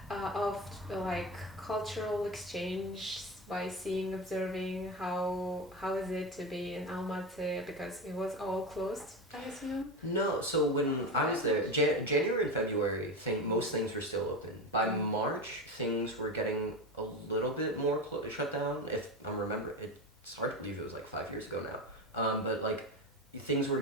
of like cultural exchange by seeing, observing how is it to be in Almaty, because it was all closed, I assume? No, so when I was there, January and February, most things were still open. By March, things were getting a little bit more shut down. If I remember, it's hard to believe it was like 5 years ago now. But like things were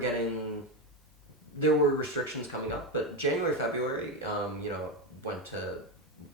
getting, there were restrictions coming up. But January, February, you know,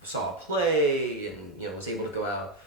saw a play and, you know, was able to go out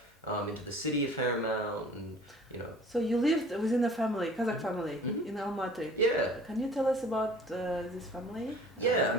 into the city a fair amount, and you know. So you lived within a family, Kazakh family, in Almaty. Yeah. Can you tell us about this family? Yeah,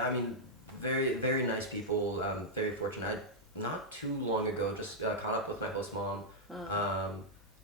I mean, very very nice people. Very fortunate. Not too long ago, just caught up with my host mom.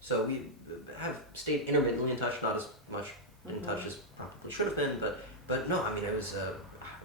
So we have stayed intermittently in touch, not as much in touch as probably should have been, but no, I mean, it was a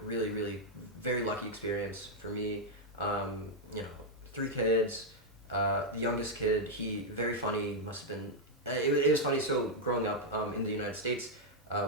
really very lucky experience for me. You know, 3 kids. The youngest kid, he very funny, must have been. It was funny. So growing up in the United States,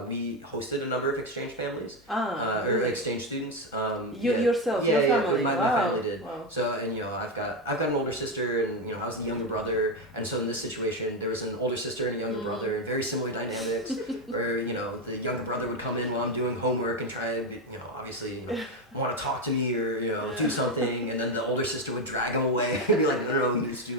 we hosted a number of exchange families, or exchange students. Yourself, your family. My family did. Wow. So, and you know, I've got an older sister, and you know, I was the younger brother, and so in this situation, there was an older sister and a younger brother, and very similar dynamics, where you know, the younger brother would come in while I'm doing homework and try to, you know, obviously, you know, want to talk to me or, you know, do something, and then the older sister would drag him away and be like, no, he needs to do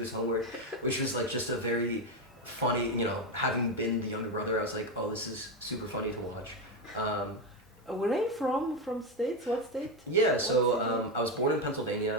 his homework, which was like just a very funny, you know, having been the younger brother, I was like, oh, this is super funny to watch. Where are you from? From States? What state? Yeah, so I was born in Pennsylvania,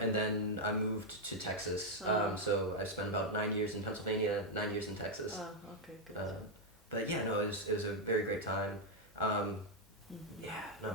and then I moved to Texas. So I spent about 9 years in Pennsylvania, 9 years in Texas. Okay, good. But yeah, no, it was a very great time. Yeah, no.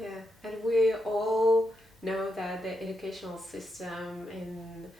Yeah, and we all know that educational system and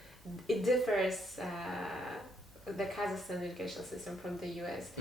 it differs the Kazakhstan educational system from the US.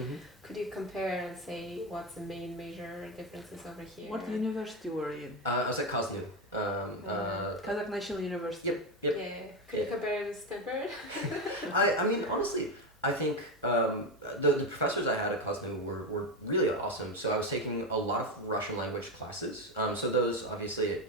Could you compare and say what's the main major differences over here? What university were you in? I was at Kaznu. Kazakh National University. Yep. Yeah. Could you compare it with Stanford? I mean, honestly, I think the professors I had at Kaznu were really awesome. So I was taking a lot of Russian language classes. So those obviously,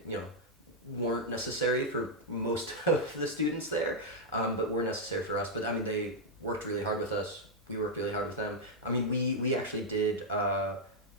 weren't necessary for most of the students there, but were necessary for us. But I mean, they worked really hard with us. We worked really hard with them. I mean, we actually did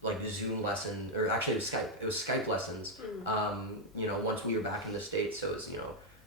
like Zoom lessons, or actually it was Skype. It was Skype lessons. Once we were back in the States, so it was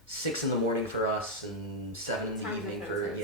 6 a.m. for us and 7 in the evening for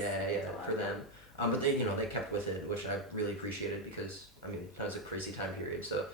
them. But they kept with it, which I really appreciated because I mean that was a crazy time period. So,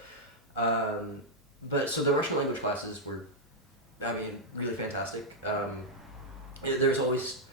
so the Russian language classes were, I mean, really fantastic. There's always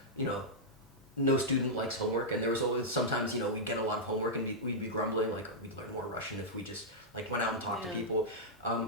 no student likes homework, and there was always sometimes we'd get a lot of homework and we'd be grumbling like we'd learn more Russian if we just like went out and talked to people,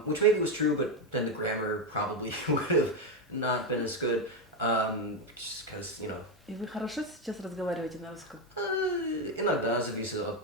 which maybe was true, but then the grammar probably would have not been as good, just because И вы хорошо сейчас разговариваете на русском? Иногда зависит от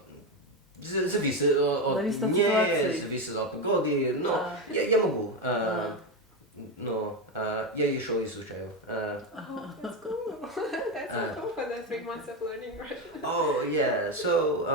Зависит от ситуации. зависит от погоды, но я могу, но я еще изучаю. Oh, that's cool. That's so cool for the 3 months of learning Russian. Oh yeah, so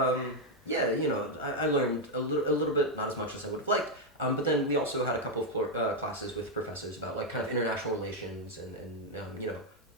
I learned a little bit, not as much as I would have liked, but then we also had a couple of classes with professors about like kind of international relations and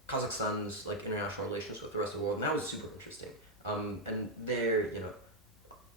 Kazakhstan's like international relations with the rest of the world, and that was super interesting. And there,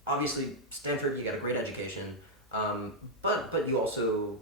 obviously Stanford, you got a great education, but you also,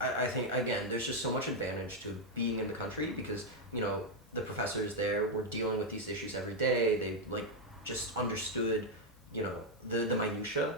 I think again, there's just so much advantage to being in the country because the professors there were dealing with these issues every day. They like just understood the minutia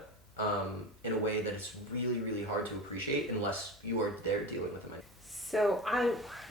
in a way that it's really, really hard to appreciate unless you are there dealing with them. So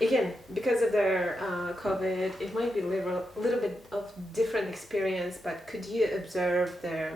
again, because of their COVID, it might be a little bit of different experience, but could you observe the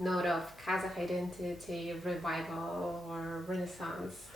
note of Kazakh identity, revival or renaissance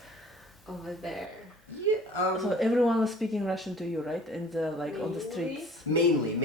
over there? Yeah. So everyone was speaking Russian to you, right? And on the streets. Mainly.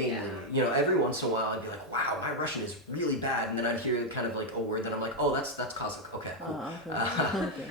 Yeah. Every once in a while I'd be like, "Wow, my Russian is really bad," and then I'd hear kind of like a word that I'm like, "Oh, that's Kazakh." Okay. Cool. Okay.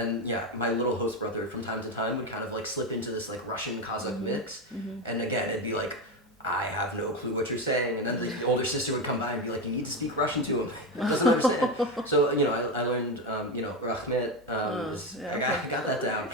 And yeah, my little host brother from time to time would kind of like slip into this like Russian Kazakh mix, and again it'd be like, I have no clue what you're saying, and then the older sister would come by and be like, you need to speak Russian to him. He doesn't understand. So I learned Rahmet. I got that down.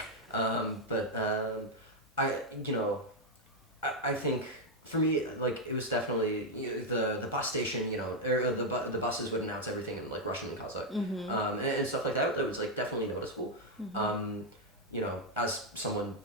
I think for me, like, it was definitely the bus station, or the buses would announce everything in like Russian and Kazakh, and stuff like that. That was like definitely noticeable. As someone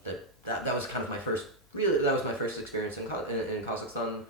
that was kind of my first. Really, that was my first experience in Kazakhstan.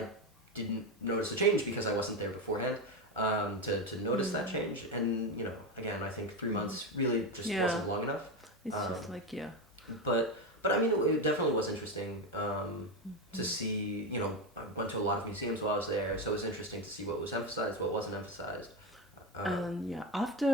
I didn't notice a change because I wasn't there beforehand to notice that change. And again, I think 3 months really just wasn't long enough. It's just like But I mean, it definitely was interesting to see. I went to a lot of museums while I was there, so it was interesting to see what was emphasized, what wasn't emphasized. After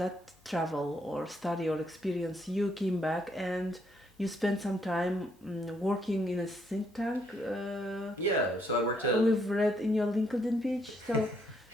that travel or study or experience, you came back and you spent some time working in a think tank. So I worked at... We've read in your LinkedIn page. So,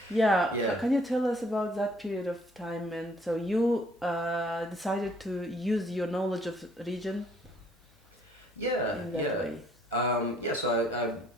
can you tell us about that period of time? And so you decided to use your knowledge of region in that way. So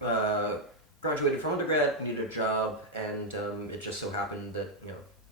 I graduated from undergrad, needed a job, and it just so happened that,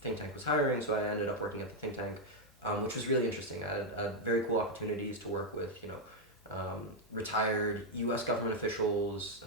think tank was hiring, so I ended up working at the think tank. Which was really interesting. I had very cool opportunities to work with, retired U.S. government officials.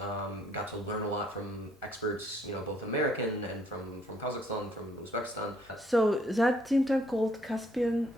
Got to learn a lot from experts, both American and from Kazakhstan, from Uzbekistan. So that think tank called Caspian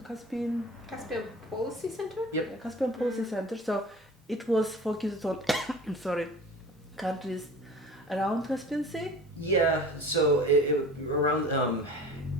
Policy Center. Yep. Caspian Policy Center. So it was focused on, countries around Caspian Sea. Yeah. So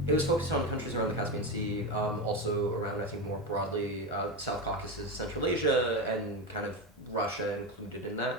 it was focused on countries around the Caspian Sea, also around, I think, more broadly, South Caucasus, Central Asia, and kind of Russia included in that.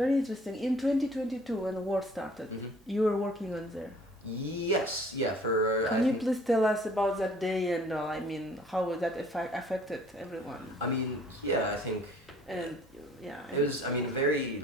Very interesting. In 2022, when the war started, you were working on there. Yes, yeah. For Can you please tell us about that day and I mean how that affected everyone? I mean, yeah, I think. And yeah, it was. I mean, very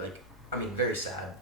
very sad,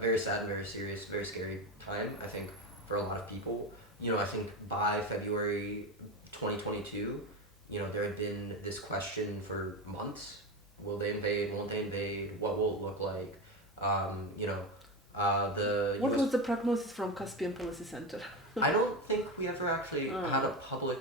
very sad and very serious, very scary time. I think for a lot of people. I think by February 2022, there had been this question for months: will they invade? Won't they invade? What will it look like? What was the prognosis from Caspian Policy Center? I don't think we ever actually had a public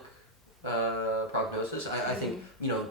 prognosis. I think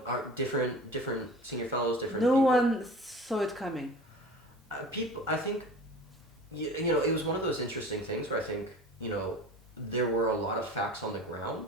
our different senior fellows, different. No people, one saw it coming. People, I think, it was one of those interesting things where I think there were a lot of facts on the ground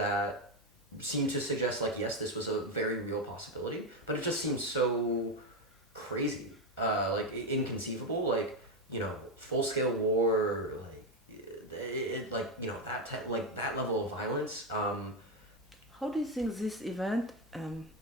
that seemed to suggest like yes, this was a very real possibility, but it just seems so crazy, like inconceivable, like. Full-scale war, that level of violence. How do you think this event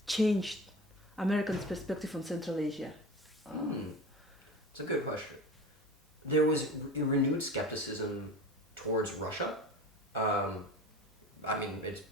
changed Americans' perspective on Central Asia? It's a good question. There was renewed skepticism towards Russia. It's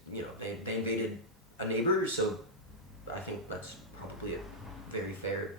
they invaded a neighbor, so I think that's probably a very fair.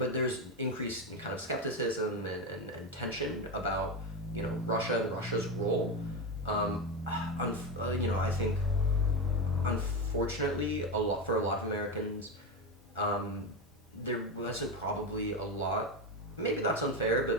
But there's increased kind of skepticism and tension about Russia and Russia's role. I think unfortunately for a lot of Americans, there wasn't probably a lot. Maybe that's unfair, but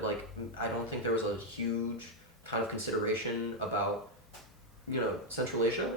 I don't think there was a huge kind of consideration about Central Asia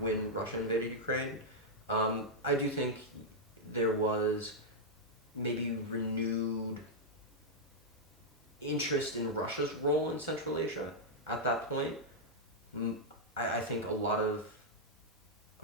when Russia invaded Ukraine. I do think there was maybe renewed interest in Russia's role in Central Asia at that point. I think a lot of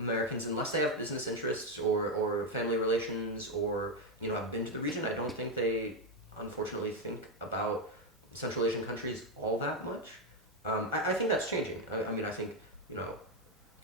Americans, unless they have business interests or family relations or have been to the region, I don't think they unfortunately think about Central Asian countries all that much. I think that's changing. I think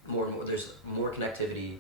more and more there's more connectivity.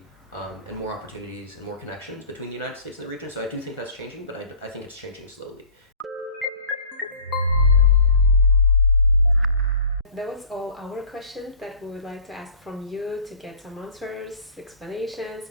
And more opportunities and more connections between the United States and the region. So I do think that's changing, but I think it's changing slowly. That was all our questions that we would like to ask from you to get some answers, explanations.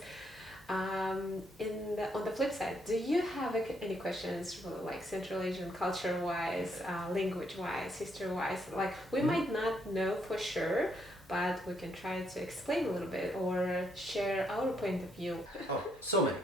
On the flip side, do you have any questions for Central Asian culture-wise, language-wise, history-wise? We might not know for sure, but we can try to explain a little bit or share our point of view. Oh, so many.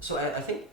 So I think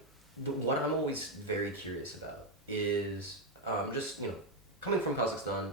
what I'm always very curious about is just, coming from Kazakhstan,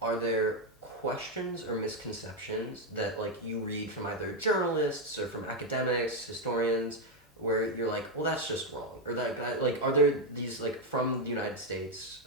are there questions or misconceptions that you read from either journalists or from academics, historians, where you're well, that's just wrong? Or are there these, from the United States,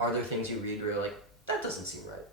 are there things you read where you're that doesn't seem right?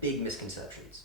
Big misconceptions.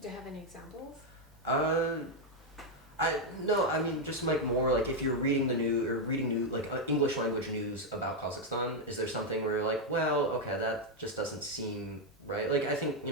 Do you have any examples? Just more if you're reading English language news about Kazakhstan, is there something where you're well, okay, that just doesn't seem right? I think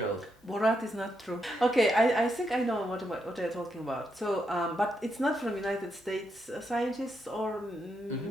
Borat is not true. Okay, I think I know what you're talking about. So, but it's not from United States scientists or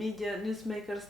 media newsmakers.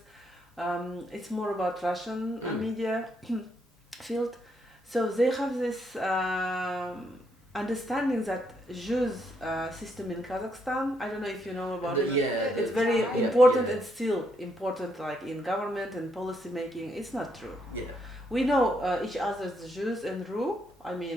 It's more about Russian media field. So they have this understanding that Jews system in Kazakhstan, I don't know if you know about it. Yeah, it's very important and still important in government and policy making. It's not true. Yeah. We know each other's Jews and Ru. We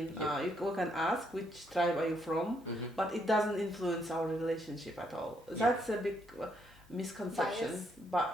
can ask which tribe are you from, but it doesn't influence our relationship at all. That's a big misconception. Bias? But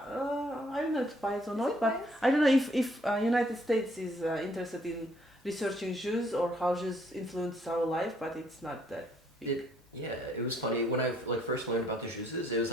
I don't know if it's bias or not, but bias? I don't know if United States is interested in researching Jews or how Jews influence our life, but it's not that big. It was funny when I first learned about the Jews. It was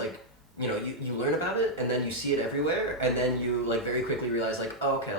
you learn about it and then you see it everywhere and then you very quickly realize oh, okay,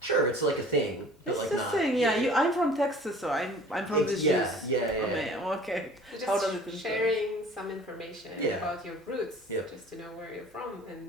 sure, it's a thing, but It's not. a thing, yeah. I'm from Texas, so I'm from the Jews. Yeah. Okay. You're How just does it influence? sharing some information Yeah. about your roots, Yeah. just to know where you're from and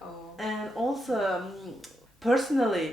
how. And also, personally,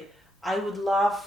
I would love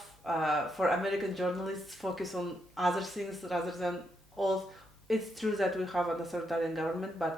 for American journalists focus on other things rather than all. It's true that we have an authoritarian government, but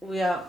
we are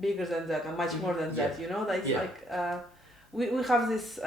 bigger than that, and much more than that. It's we have this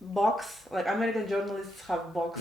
box, like American journalists have box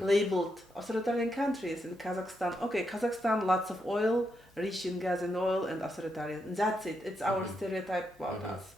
labeled authoritarian countries in Kazakhstan. Okay, Kazakhstan, lots of oil, rich in gas and oil, and authoritarian. That's it. It's our stereotype about us.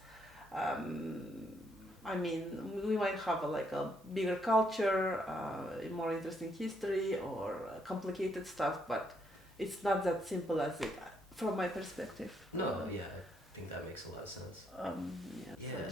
I mean, we might have a bigger culture, a more interesting history, or complicated stuff, but it's not that simple as it, from my perspective. No, yeah, I think that makes a lot of sense.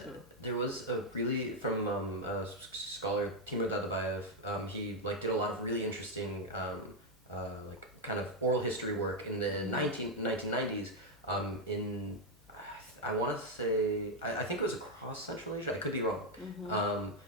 So there was a really, from scholar Timur Dadabayev, he did a lot of really interesting kind of oral history work in the 1990s in, I want to say, I think it was across Central Asia, I could be wrong.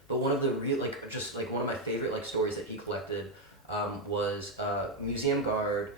But one of the real, one of my favorite stories that he collected was museum guard,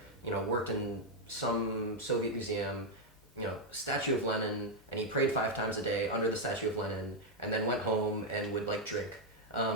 worked in some Soviet museum, statue of Lenin, and he prayed 5 times a day under the statue of Lenin, and then went home and would drink.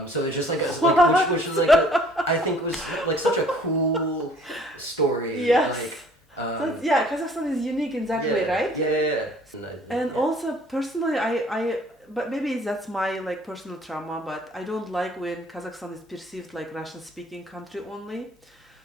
So it's just which was I think was such a cool story. Yes. Kazakhstan is unique in that way, right? Yeah. And also personally, but maybe that's my personal trauma, but I don't like when Kazakhstan is perceived like Russian-speaking country only.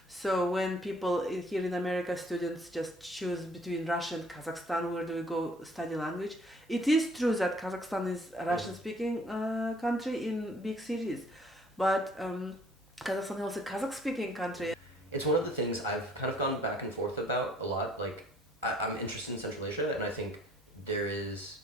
So when people here in America, students just choose between Russia and Kazakhstan, where do we go study language? It is true that Kazakhstan is a Russian-speaking country in big cities, but Kazakhstan is also a Kazakh-speaking country. It's one of the things I've kind of gone back and forth about a lot. I'm interested in Central Asia, and I think there is,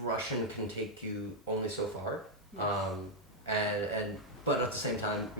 Russian can take you only so far. Yes. But at the same time,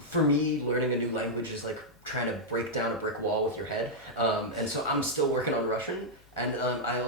for me, learning a new language is trying to break down a brick wall with your head. And so I'm still working on Russian, and I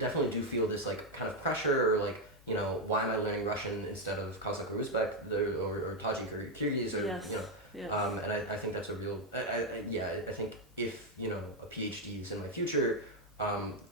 definitely do feel this kind of pressure, or why am I learning Russian instead of Kazakh or Uzbek or Tajik or Kyrgyz or Yes. And I think that's a real I think if a PhD is in my future,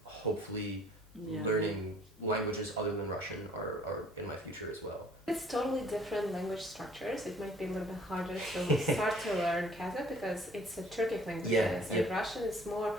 hopefully learning languages other than Russian are in my future as well. It's totally different language structures. It might be a little bit harder to start to learn Kazakh because it's a Turkic language. And Russian is more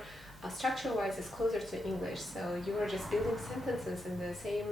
structure-wise is closer to English. So you are just building sentences in the same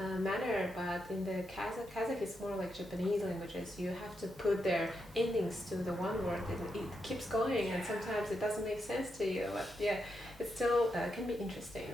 manner, but in the Kazakh is more like Japanese languages. You have to put their endings to the one word, and it keeps going, and sometimes it doesn't make sense to you. But it still can be interesting.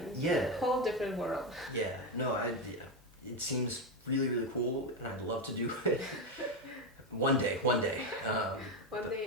Whole different world. It seems really, really cool, and I'd love to do it one day. One day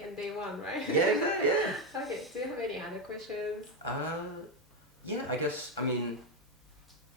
and day one, right? Yeah. Okay. Do you have any other questions? I guess. I mean,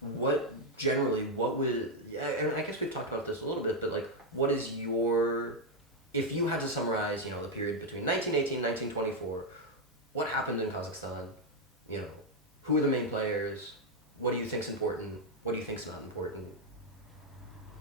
what would? And I guess we've talked about this a little bit, but what is your? If you had to summarize, the period between 1918 and 1924, what happened in Kazakhstan? Who are the main players? What do you think's important? What do you think's not important?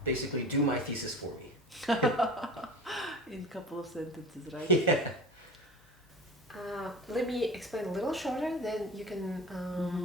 Basically, do my thesis for me. In a couple of sentences, right? Yeah. Let me explain a little shorter, then you can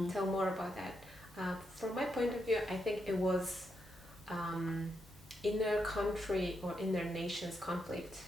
tell more about that. From my point of view, I think it was inner country or inner nations conflict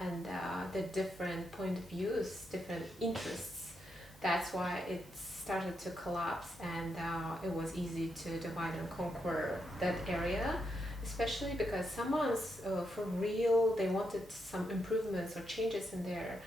and the different point of views, different interests. That's why it started to collapse, and it was easy to divide and conquer that area, especially because someone's for real, they wanted some improvements or changes in their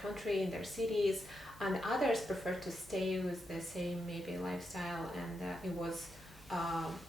country, in their cities, and others preferred to stay with the same maybe lifestyle, and it was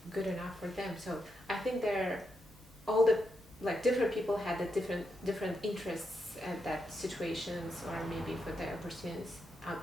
good enough for them. So I think all the different people had the different interests at that situations, or maybe for the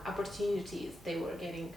opportunities they were getting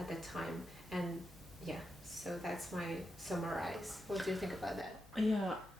at that time. And so that's my summarize. What do you think about that?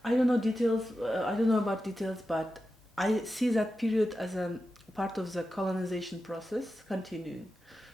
I don't know details. I don't know about details, but I see that period as a part of the colonization process continuing.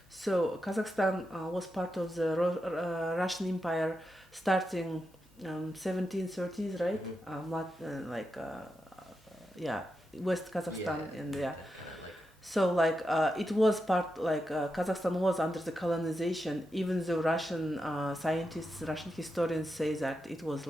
So Kazakhstan was part of the Russian Empire starting 1730s, right? West Kazakhstan So it was part Kazakhstan was under the colonization, even though Russian scientists, Russian historians say that it was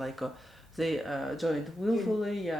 they joined willfully,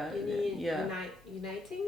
uniting,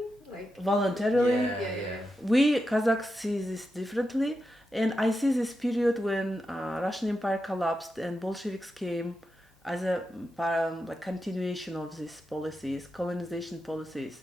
voluntarily. Yeah. We Kazakhs see this differently, And I see this period when Russian Empire collapsed and Bolsheviks came as a like continuation of these policies, colonization policies.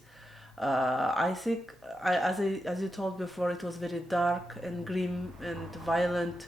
I think, as you told before, it was very dark and grim and violent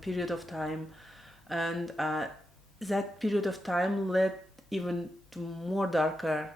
period of time, and that period of time led even to more darker,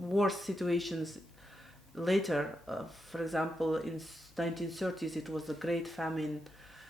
worse situations later. For example, in 1930s, it was the Great Famine,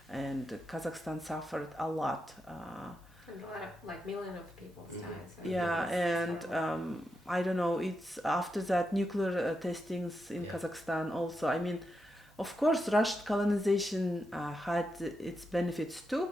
and Kazakhstan suffered a lot. And a lot of, like, millions of people died. So Yeah, and I don't know, it's after that nuclear testings in Kazakhstan also. I mean, of course, Russian colonization had its benefits too.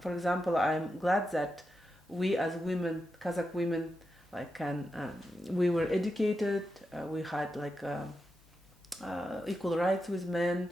For example, I'm glad that we as women, Kazakh women, like we were educated, we had like equal rights with men,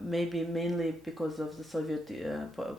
maybe mainly because of the Soviet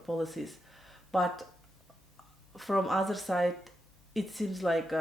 policies. But from other side, it seems like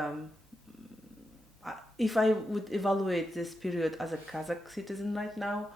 if I would evaluate this period as a Kazakh citizen right now,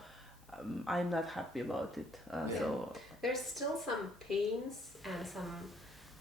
I'm not happy about it. So there's still some pains and some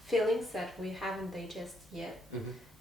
feelings that we haven't digested yet,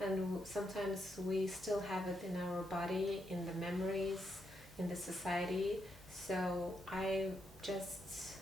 and sometimes we still have it in our body, in the memories, in the society. So I just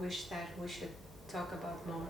wish that we should talk about more.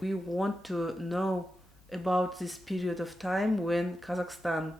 We want to know about this period of time when Kazakhstan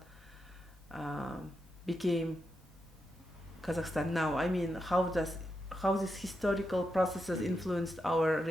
became Kazakhstan now. I mean, how these historical processes influenced our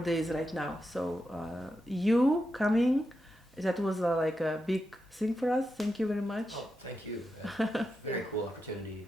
days right now. So you coming, that was like a big thing for us. Thank you very much. Oh, thank you. Very cool opportunity.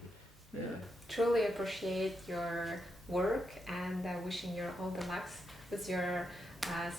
Yeah. Truly appreciate your work, and wishing you all the luck with your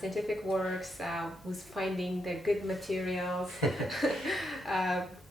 scientific works, with finding the good materials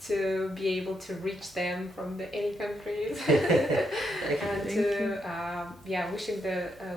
to be able to reach them from any countries. And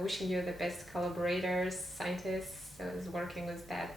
wishing you the best collaborators, scientists who's working with that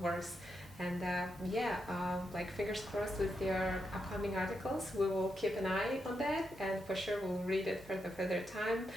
works. And like, fingers crossed with your upcoming articles. We will keep an eye on that, and for sure we'll read it for the further time.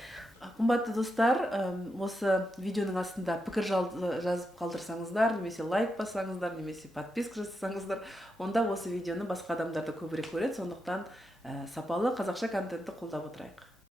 Қымбатты достар, осы видеоның астында пікір жазып қалдырсаңыздар, немесе лайк бассаңыздар, немесе подписка жасасаңыздар, онда осы видеоны басқа адамдар да көбірек көреді. Сондықтан сапалы қазақша контентті қолдап отырайық.